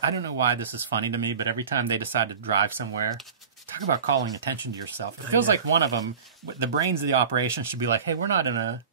I don't know why this is funny to me, but every time they decide to drive somewhere, talk about calling attention to yourself. It feels like one of them, the brains of the operation, should be like, "Hey, we're not in a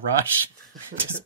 rush.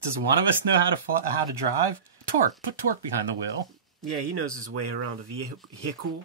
Does one of us know how to drive? Torque, put Torque behind the wheel." Yeah, he knows his way around a vehicle.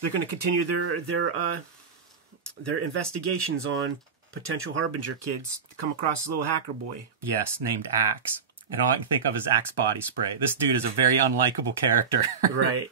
They're going to continue their investigations on potential Harbinger kids to come across this little hacker boy. Yes, named Axe. And all I can think of is Axe body spray. This dude is a very unlikable character. Right.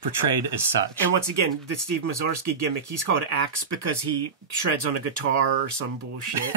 Portrayed as such. And once again, the Steve Mazorsky gimmick, he's called Axe because he shreds on a guitar or some bullshit.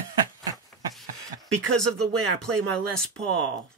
Because of the way I play my Les Paul.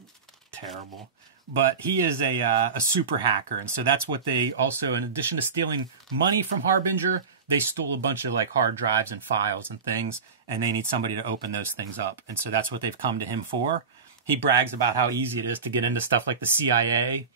Terrible. But he is a super hacker, and so that's what they also, in addition to stealing money from Harbinger, they stole a bunch of like hard drives and files and things, and they need somebody to open those things up. And so that's what they've come to him for. He brags about how easy it is to get into stuff like the CIA.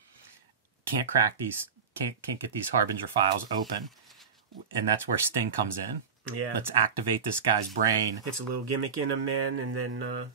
Can't get these Harbinger files open. And that's where Sting comes in. Yeah. Let's activate this guy's brain. It's a little gimmick in him, man, and then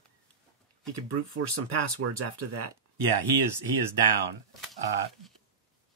he could brute force some passwords after that. Yeah, he is down.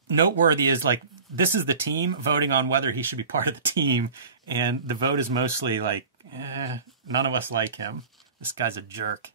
Noteworthy is, like, this is the team voting on whether he should be part of the team, and the vote is mostly like, none of us like him. This guy's a jerk.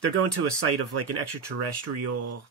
They're going to a site of, like, an extraterrestrial...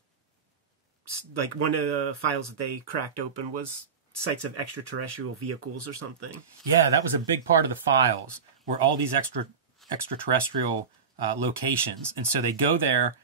Like, one of the files that they cracked open was sites of extraterrestrial vehicles or something. Yeah, that was a big part of the files, were all these extraterrestrial locations. And so they go there,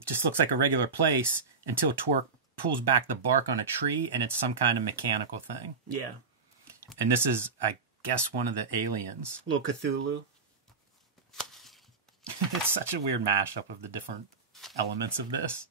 it just looks like a regular place, until Torque pulls back the bark on a tree, and it's some kind of mechanical thing. Yeah. And this is, I guess, one of the aliens. Little Cthulhu. It's such a weird mashup of the different elements of this.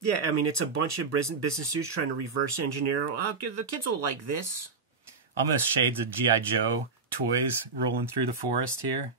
Yeah, I mean, it's a bunch of business dudes trying to reverse engineer. The kids will like this. Almost shades of G.I. Joe toys rolling through the forest here.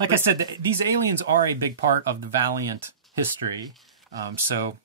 Like I said, these aliens are a big part of the Valiant history. So,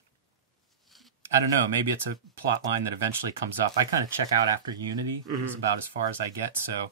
I don't know. Maybe it's a plot line that eventually comes up. I kind of check out after Unity. Mm-hmm. It's about as far as I get. So,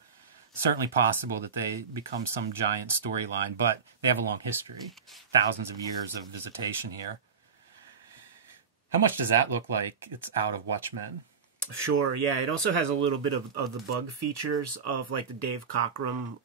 certainly possible that they become some giant storyline. But they have a long history. Thousands of years of visitation here. How much does that look like it's out of Watchmen? Sure, yeah. It also has a little bit of the bug features of, like, the Dave Cockrum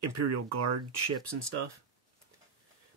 Imperial Guard ships and stuff.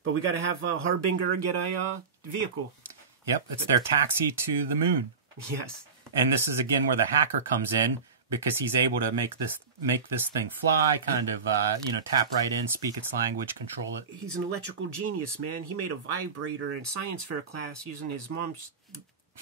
But we got to have Harbinger get a vehicle. Yep, it's their taxi to the moon. Yes. And this is, again, where the hacker comes in, because he's able to make this thing fly, kind of tap right in, speak its language, control it. He's an electrical genius, man. He made a vibrator in science fair class using his mom's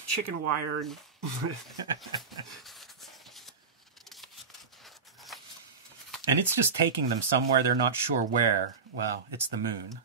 chicken wire. And it's just taking them somewhere they're not sure where. Well, it's the moon.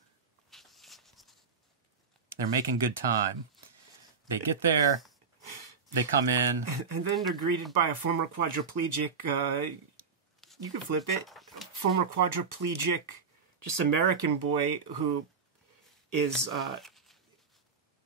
They're making good time. They get there. They come in. And then they're greeted by a former quadriplegic, you can flip it, former quadriplegic, just American boy who is,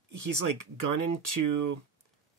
he's like gunning to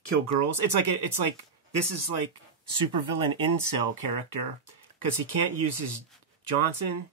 kill girls. It's like this is like supervillain incel character, because he can't use his Johnson,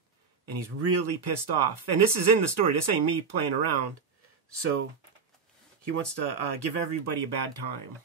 and he's really pissed off. And this is in the story. This ain't me playing around. So he wants to give everybody a bad time.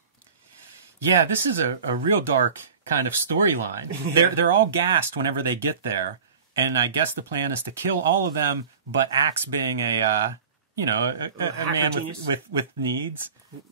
Yeah, this is a real dark kind of storyline. Yeah. They're all gassed whenever they get there, and I guess the plan is to kill all of them. But Axe, being a man with needs,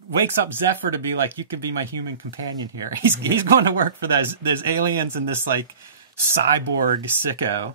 wakes up Zephyr to be like, "You could be my human companion here." He's going to work for those aliens and this like cyborg sicko.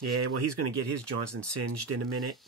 Yeah, well, he's going to get his Johnson singed in a minute.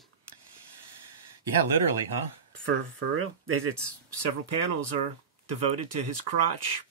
Yeah, literally, huh? For real. It's several panels are devoted to his crotch.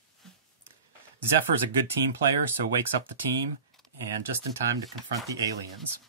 Zephyr's a good team player, so wakes up the team, and just in time to confront the aliens.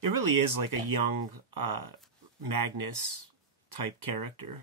It really is like a young Magnus type character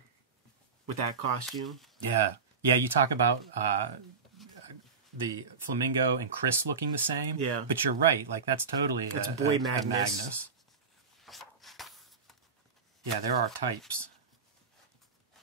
with that costume. Yeah. Yeah, you talk about the Flamingo and Chris looking the same. Yeah. But you're right. Like, that's totally it's boy Magnus. Yeah, there are types.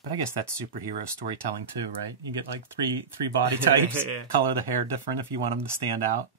But I guess that's superhero storytelling too, right? You get like three body types, yeah. Color the hair different if you want them to stand out.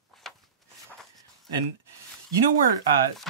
And you know where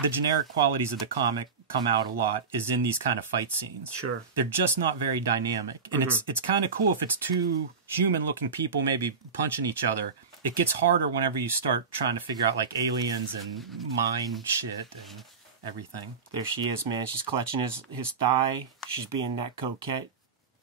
the generic qualities of the comic come out a lot is in these kind of fight scenes. Sure. They're just not very dynamic. And it's kind of cool if it's two human-looking people maybe punching each other. It gets harder whenever you start trying to figure out like aliens and mind shit and everything. There she is, man. She's clutching his thigh. She's being that coquette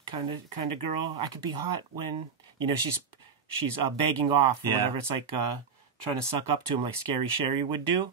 kind of girl. I could be hot when, she's begging off or whatever. It's like trying to suck up to him like Scary Sherry would do.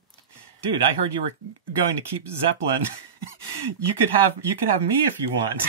Dude, I heard you were going to keep Zeppelin. You could have me if you want.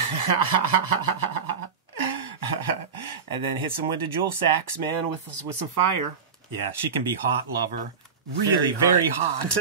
And then hits him with the jewel sacks, man, with some fire. Yeah, she can be hot, lover. Really, very hot.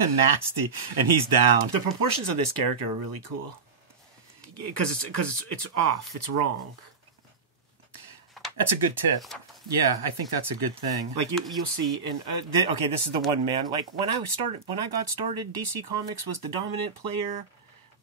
Nasty. And he's down. The proportions of this character are really cool. Because it's off. It's wrong. That's a good tip. Yeah, I think that's a good thing. Like you'll see in this is the one, man. Like when I got started, DC Comics was the dominant player.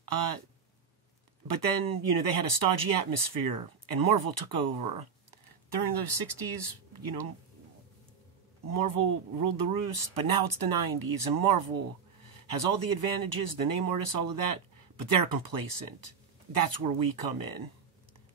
But then they had a stodgy atmosphere, and Marvel took over. During the '60s, Marvel ruled the roost. But now it's the '90s, and Marvel has all the advantages, the name artists, all of that. But they're complacent. That's where we come in.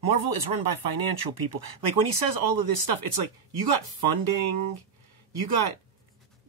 Marvel is run by financial people. Like, when he says all of this stuff, it's like, you got funding, you got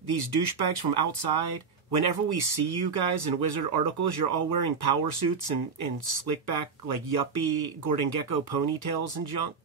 these douchebags from outside. Whenever we see you guys in Wizard articles, you're all wearing power suits and slick back, like, yuppie Gordon Gekko ponytails and junk.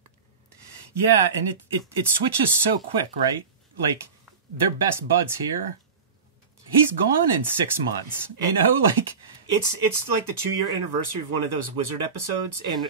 Yeah, and it switches so quick, right? Like, they're best buds here. He's gone in 6 months, like... It's like the 2-year anniversary of one of those Wizard episodes, and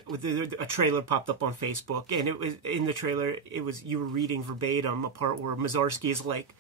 a trailer popped up on Facebook, and it was in the trailer. It was you were reading verbatim a part where Mazarsky is like,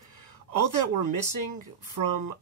all that we're missing from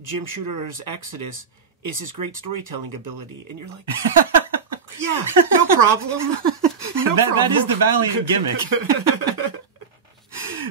Jim Shooter's Exodus is his great storytelling ability, and you're like, yeah, no problem. That is the Valiant gimmick.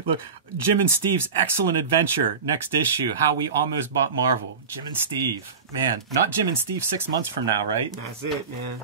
Look, Jim and Steve's excellent adventure, next issue, How We Almost Bought Marvel. Jim and Steve. Man, not Jim and Steve 6 months from now, right? That's it, man.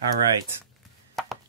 All right.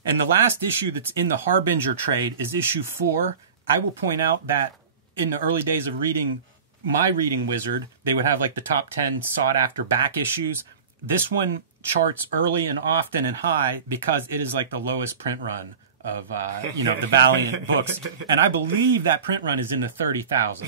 And the last issue that's in the Harbinger trade is issue 4. I will point out that in the early days of reading Wizard, they would have like the top 10 sought-after back issues. This one charts early and often and high because it is like the lowest print run of the Valiant books, and I believe that print run is in the 30,000s.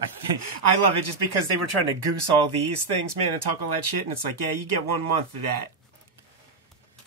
I think. I love it just because they were trying to goose all these things, man, and talk all that shit, and it's like, yeah, you get 1 month of that.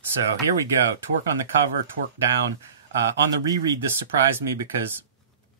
So here we go. Torque on the cover, Torque down. On the reread, this surprised me because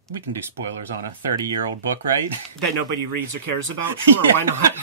we can do spoilers on a 30-year-old book, right? That nobody reads or cares about? Sure, why not?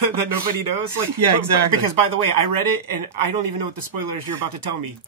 That nobody knows? Like, yeah, exactly. Because, by the way, I read it, and I don't even know what the spoilers you're about to tell me.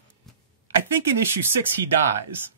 I think in issue 6 he dies.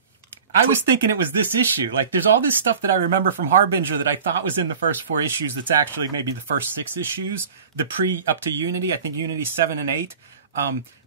I was thinking it was this issue. Like, there's all this stuff that I remember from Harbinger that I thought was in the first 4 issues that's actually maybe the first 6 issues. The up to Unity, I think Unity 7 and 8.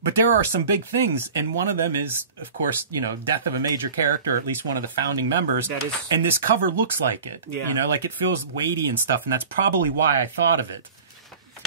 But there are some big things, and one of them is, of course, you know, death of a major character, at least one of the founding members. That is... And this cover looks like it. Yeah. You know, like it feels weighty and stuff, and that's probably why I thought of it.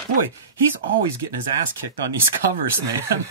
Boy, he's always getting his ass kicked on these covers, man.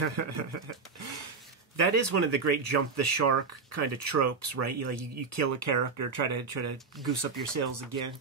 That is one of the great jump the shark kind of tropes, right? You kill a character, try to goose up your sales again.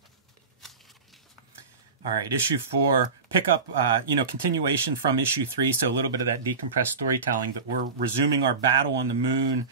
All right, issue 4, pick up, continuation from issue 3, so a little bit of that decompressed storytelling, but we're resuming our battle on the moon.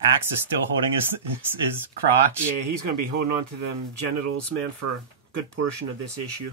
Axe is still holding his crotch. Yeah, he's going to be holding on to them genitals, man, for a good portion of this issue.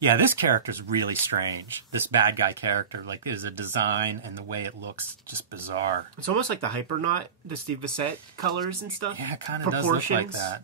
Yeah, this character's really strange. This bad guy character, like, is a design and the way it looks just bizarre. It's almost like the Hypernaut, the Steve Bissette colors and stuff. Yeah, it kind of does look like that.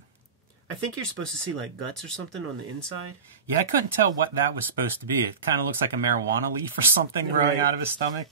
I think you're supposed to see, like, guts or something on the inside. Yeah, I couldn't tell what that was supposed to be. It kind of looks like a marijuana leaf or something growing out of his stomach.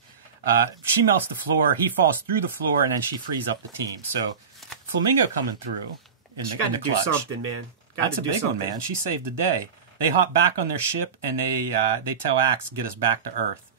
She melts the floor, he falls through the floor, and then she frees up the team. So, Flamingo coming through in the clutch. She got to do something, man. That's a big one, man. She saved the day. They hop back on their ship, and they tell Axe, get us back to Earth.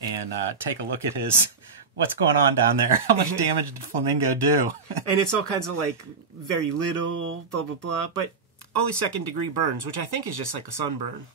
And take a look at his... What's going on down there? How much damage did Flamingo do? And it's all kinds of, like, very little, blah, blah, blah. But only second-degree burns, which I think is just like a sunburn.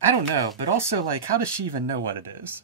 I don't know. But also, like, how does she even know what it is?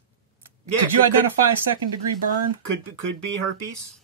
Yeah, Could you identify a second-degree burn? Could be herpes.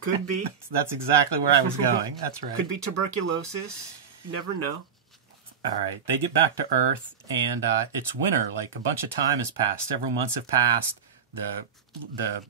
Could be. That's exactly where I was going. That's right. Could be tuberculosis. You never know. All right, they get back to Earth, and it's winter. Like, a bunch of time has passed. Several months have passed. The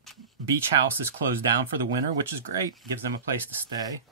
beach house is closed down for the winter, which is great. Gives them a place to stay,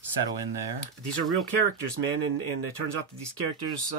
settle in there. These are real characters, man, and it turns out that these characters,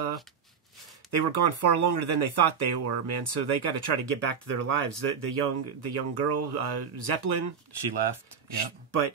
they were gone far longer than they thought they were, man. So they got to try to get back to their lives. The young girl, Zeppelin, she left. Yeah, but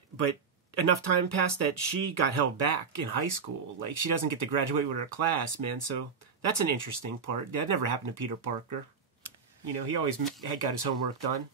enough time passed that she got held back in high school. Like, she doesn't get to graduate with her class, man. So that's an interesting part. That never happened to Peter Parker. You know, he always had got his homework done.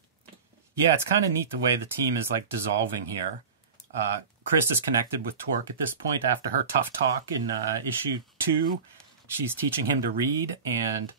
Yeah, it's kind of neat the way the team is, like, dissolving here. Chris is connected with Torque at this point after her tough talk in issue 2. She's teaching him to read, and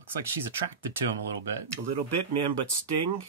looks like she's attracted to him a little bit. A little bit, man, but Sting,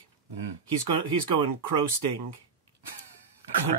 he's going Crow Sting.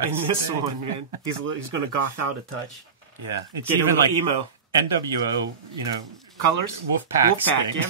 In this one, man, he's going to goth out a touch. Yeah, it's get even like emo NWO, you know, colors. Wolfpack, yeah,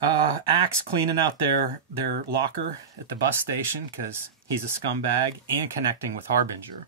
man. Axe cleaning out their locker at the bus station because he's a scumbag, and connecting with Harbinger.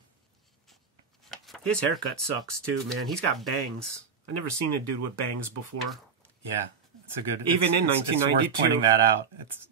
His haircut sucks too, man. He's got bangs. I've never seen a dude with bangs before. Yeah. It's a good. Even in 1992, it's worth pointing that out. It's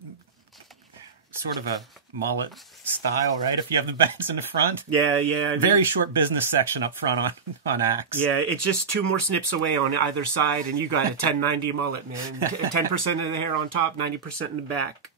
sort of a mullet style, right? If you have the bangs in the front. Yeah. Very short business section up front on Axe. Yeah, it's just 2 more snips away on either side, and you got a 1090 mullet, man. 10% of the hair on top, 90% in the back.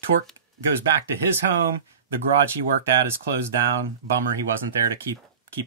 Torque goes back to his home. The garage he worked at is closed down. Bummer he wasn't there to keep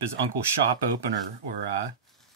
his uncle's shop open, or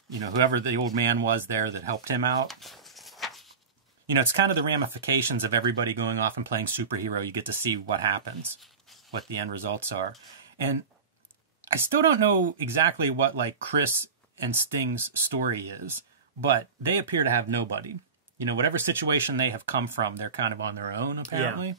you know, whoever the old man was there that helped him out. You know, it's kind of the ramifications of everybody going off and playing superhero. You get to see what happens, what the end results are. And I still don't know exactly what, like, Chris and Sting's story is, but they appear to have nobody. You know, whatever situation they have come from, they're kind of on their own, apparently. Yeah.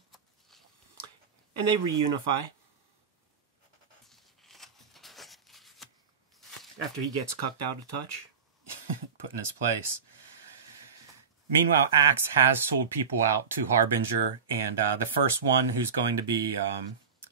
And they reunify. After he gets cucked out of touch. Put in his place. Meanwhile, Axe has sold people out to Harbinger, and the first one who's going to be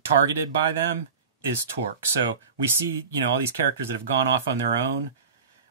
targeted by them is Torque. So we see, you know, all these characters that have gone off on their own.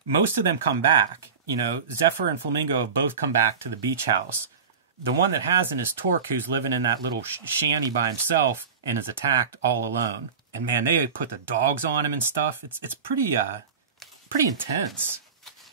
Most of them come back. You know, Zephyr and Flamingo have both come back to the beach house. The one that hasn't is Torque, who's living in that little shanty by himself and is attacked all alone. And man, they put the dogs on him and stuff. It's pretty intense.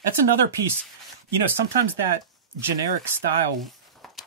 That's another piece. Sometimes that generic style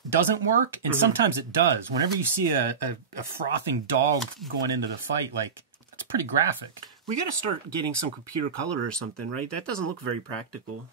doesn't work, and sometimes it does. Whenever you see a frothing dog going into the fight, like, that's pretty graphic. We got to start getting some computer color or something, right? That doesn't look very practical.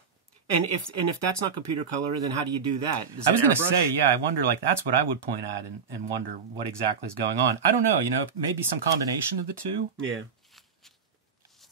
And if that's not computer color, then how do you do that? I was going to say, yeah, I wonder, like, that's what I would point at and wonder what exactly is going on. I don't know, maybe some combination of the two. Yeah.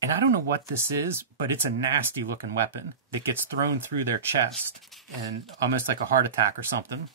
And I don't know what this is, but it's a nasty looking weapon that gets thrown through their chest and almost like a heart attack or something.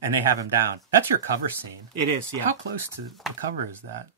And they have him down. That's your cover scene. It is, yeah. How close to the cover is that?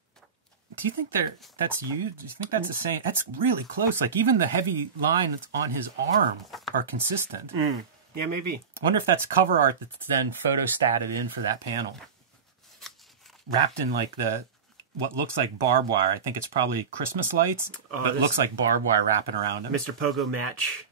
Do you think that's you? Do you think that's the same? That's really close. Like, even the heavy lines on his arm are consistent. Yeah, maybe. I wonder if that's cover art that's then photostatted in for that panel. Wrapped in, like, what looks like barbed wire. I think it's probably Christmas lights, but it looks like barbed wire wrapping around him. Mr. Pogo match.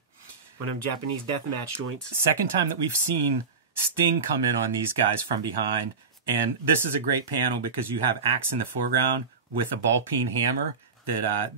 One of them Japanese death match joints. Second time that we've seen Sting come in on these guys from behind. And this is a great panel because you have Axe in the foreground with a ball-peen hammer that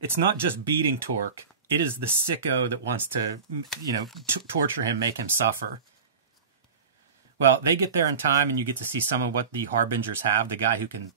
it's not just beating Torque. It is the sicko that wants to, torture him, make him suffer. Well, they get there in time, and you get to see some of what the Harbingers have. The guy who can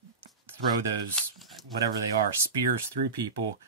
throw those, whatever they are, spears through people,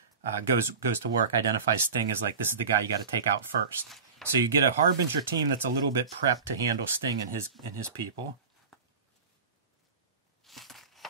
goes to work, identifies Sting as, like, this is the guy you got to take out first. So you get a Harbinger team that's a little bit prepped to handle Sting and his people.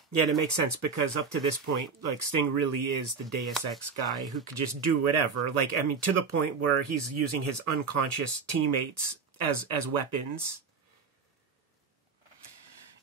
Yeah, and it makes sense because up to this point, like, Sting really is the Deus Ex guy who could just do whatever. Like, I mean, to the point where he's using his unconscious teammates as weapons.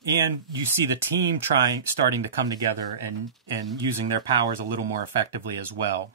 And you see the team starting to come together and using their powers a little more effectively as well.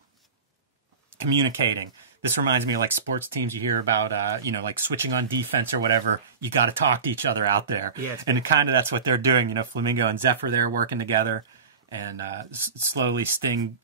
Communicating. This reminds me of, like, sports teams you hear about, like switching on defense or whatever. You got to talk to each other out there. Yeah, and that's what they're doing. Flamingo and Zephyr there working together, and slowly Sting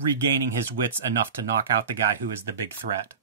regaining his wits enough to knock out the guy who is the big threat.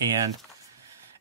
And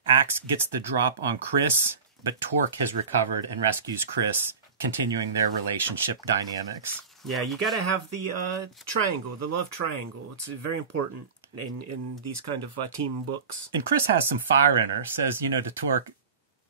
Axe gets the drop on Chris, but Torque has recovered and rescues Chris, continuing their relationship dynamics. Yeah, you got to have the triangle, the love triangle. It's very important in these kind of team books. And Chris has some fire in her, says, to Torque,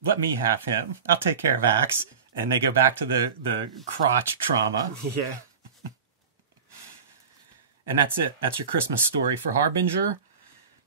let me have him. I'll take care of Axe. And they go back to the crotch trauma. Yeah. And that's it. That's your Christmas story for Harbinger.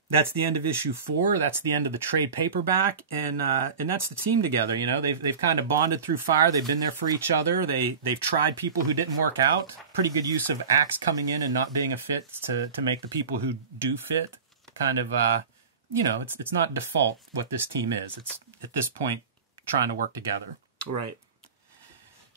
That's the end of issue 4. That's the end of the trade paperback, and that's the team together. They've kind of bonded through fire. They've been there for each other. They've tried people who didn't work out. Pretty good use of Axe coming in and not being a fit to make the people who do fit kind of it's not default what this team is. It's at this point trying to work together. Right.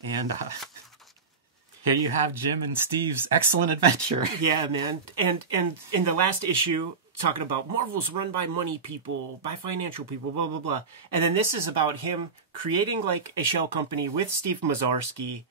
And here you have Jim and Steve's excellent adventure. Yeah, man. And in the last issue, talking about Marvel's run by money people, by financial people, blah, blah, blah. And then this is about him creating, like, a shell company with Steve Mazarsky,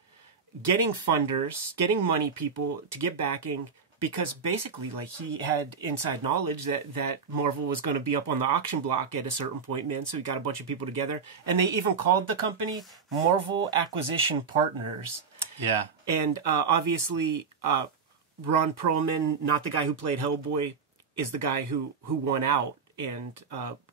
getting funders, getting money people to get backing, because basically, like, he had inside knowledge that Marvel was going to be up on the auction block at a certain point, man. So he got a bunch of people together. And they even called the company Marvel Acquisition Partners. Yeah. And obviously, Ron Perlman, not the guy who played Hellboy, is the guy who won out and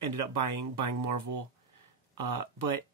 ended up buying Marvel. But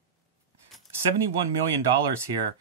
$71 million here,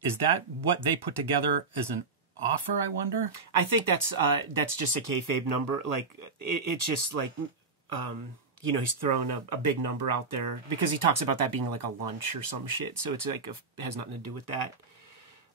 is that what they put together as an offer, I wonder? I think that's just a kayfabe number. Like, it's just like, he's throwing a big number out there because he talks about that being like a lunch or some shit. So it's like, it has nothing to do with that.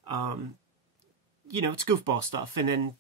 It's goofball stuff. And then,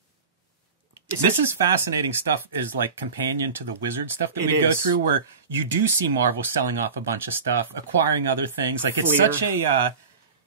this is fascinating stuff, is like companion to the Wizard stuff that we go through, where you do see Marvel selling off a bunch of stuff, acquiring other things. Like, it's such a,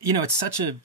it's such a,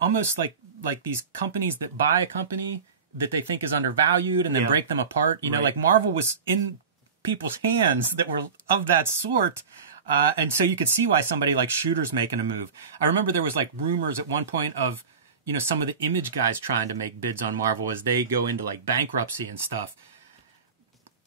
almost like these companies that buy a company that they think is undervalued and then break them apart. Like Marvel was in people's hands that were of that sort. And so you could see why somebody like Shooter's making a move. I remember there was like rumors at one point of, some of the Image guys trying to make bids on Marvel as they go into like bankruptcy and stuff.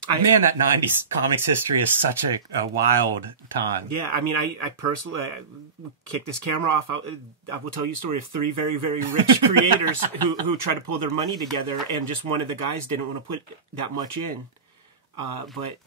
Man, that 90s comics history is such a wild time. Yeah, I mean, I personally kick this camera off. I will tell you a story of 3 very, very rich creators who try to pull their money together, and just one of the guys didn't want to put that much in. But,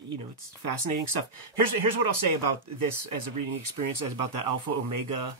you know, it's fascinating stuff. Here's what I'll say about this as a reading experience, as about the Alpha Omega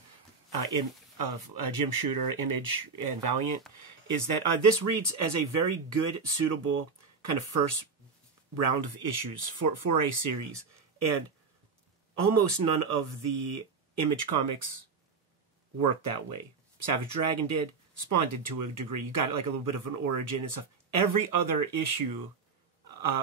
of Jim Shooter, Image, and Valiant, is that this reads as a very good, suitable kind of first round of issues for a series, and almost none of the Image comics work that way. Savage Dragon did, Spawn did to a degree. You got like a little bit of an origin and stuff. Every other issue,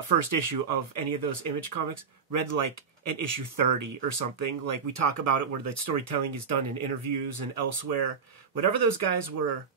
first issue of any of those Image comics read like an issue 30 or something. Like we talk about it where the storytelling is done in interviews and elsewhere. Whatever those guys were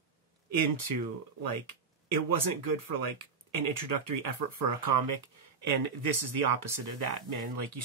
into, like, it wasn't good for like an introductory effort for a comic. And this is the opposite of that, man. Like, you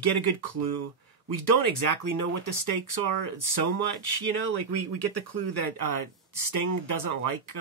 get a good clue. We don't exactly know what the stakes are so much, you know? Like, we get the clue that Sting doesn't like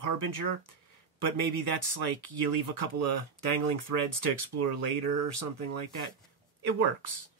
Harbinger, but maybe that's like you leave a couple of dangling threads to explore later or something like that. It works.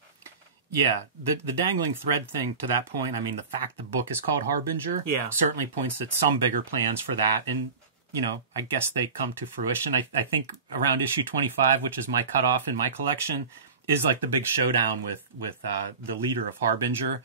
Yeah, the dangling thread thing, to that point, I mean, the fact the book is called Harbinger certainly points at some bigger plans for that, and you know, I guess they come to fruition. I think around issue 25, which is my cutoff in my collection, is like the big showdown with the leader of Harbinger.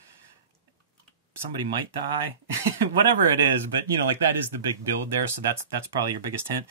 Somebody might die, whatever it is, but you know, like that is the big build there. So that's probably your biggest hint.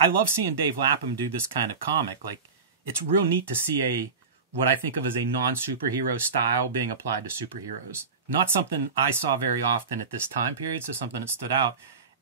I love seeing Dave Lapham do this kind of comic. Like, it's real neat to see what I think of as a non-superhero style being applied to superheroes. Not something I saw very often at this time period, so something that stood out.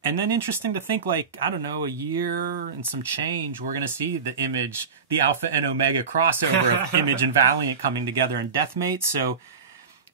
And then interesting to think, like, I don't know, a year and some change, we're going to see the Image, the Alpha and Omega crossover of Image and Valiant coming together in Deathmate. So,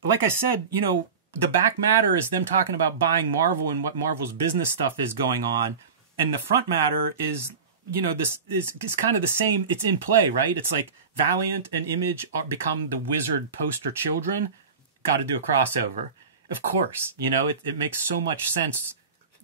like I said, you know, the back matter is them talking about buying Marvel and what Marvel's business stuff is going on. And the front matter is, you know, this is kind of the same. It's in play, right? It's like Valiant and Image become the Wizard poster children. Got to do a crossover. Of course, you know, it makes so much sense.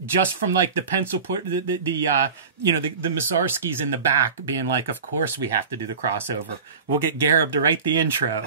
Just from like the pencil put you know, the Mussorgskis in the back being like, of course we have to do the crossover. We'll get Gareb to write the intro.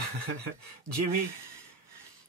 Jimmy,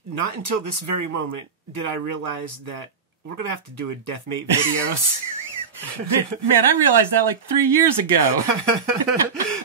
not until this very moment did I realize that we're gonna have to do a Deathmate videos. Man, I realized that like 3 years ago.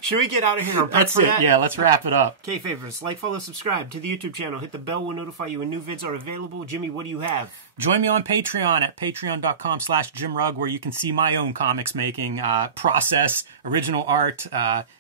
Should we get out of here? That's it. That? Yeah, let's wrap it up. Kayfabers, like, follow, subscribe to the YouTube channel. Hit the bell. We'll notify you when new vids are available. Jimmy, what do you have? Join me on Patreon at patreon.com/JimRugg, where you can see my own comics making process, original art,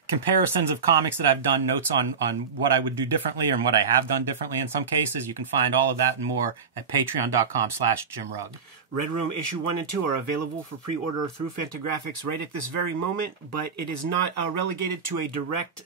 comparisons of comics that I've done, notes on what I would do differently and what I have done differently in some cases. You can find all of that and more at patreon.com/JimRugg. Red Room issue 1 and 2 are available for pre-order through Fantagraphics right at this very moment, but it is not relegated to a direct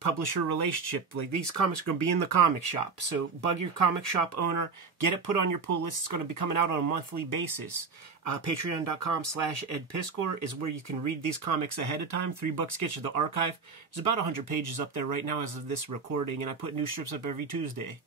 publisher relationship. Like, these comics are going to be in the comic shop, so bug your comic shop owner, get it put on your pull list. It's going to be coming out on a monthly basis. Patreon.com/EdPiskor is where you can read these comics ahead of time. $3 gets you the archive. There's about 100 pages up there right now as of this recording, and I put new strips up every Tuesday.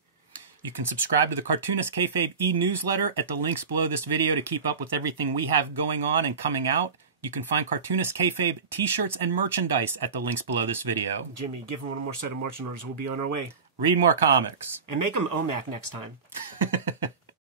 You can subscribe to the Cartoonist Kayfabe e-newsletter at the links below this video to keep up with everything we have going on and coming out. You can find Cartoonist Kayfabe t-shirts and merchandise at the links below this video. Jimmy, give them one more set of merchandise. We'll be on our way. Read more comics. And make them OMAC next time.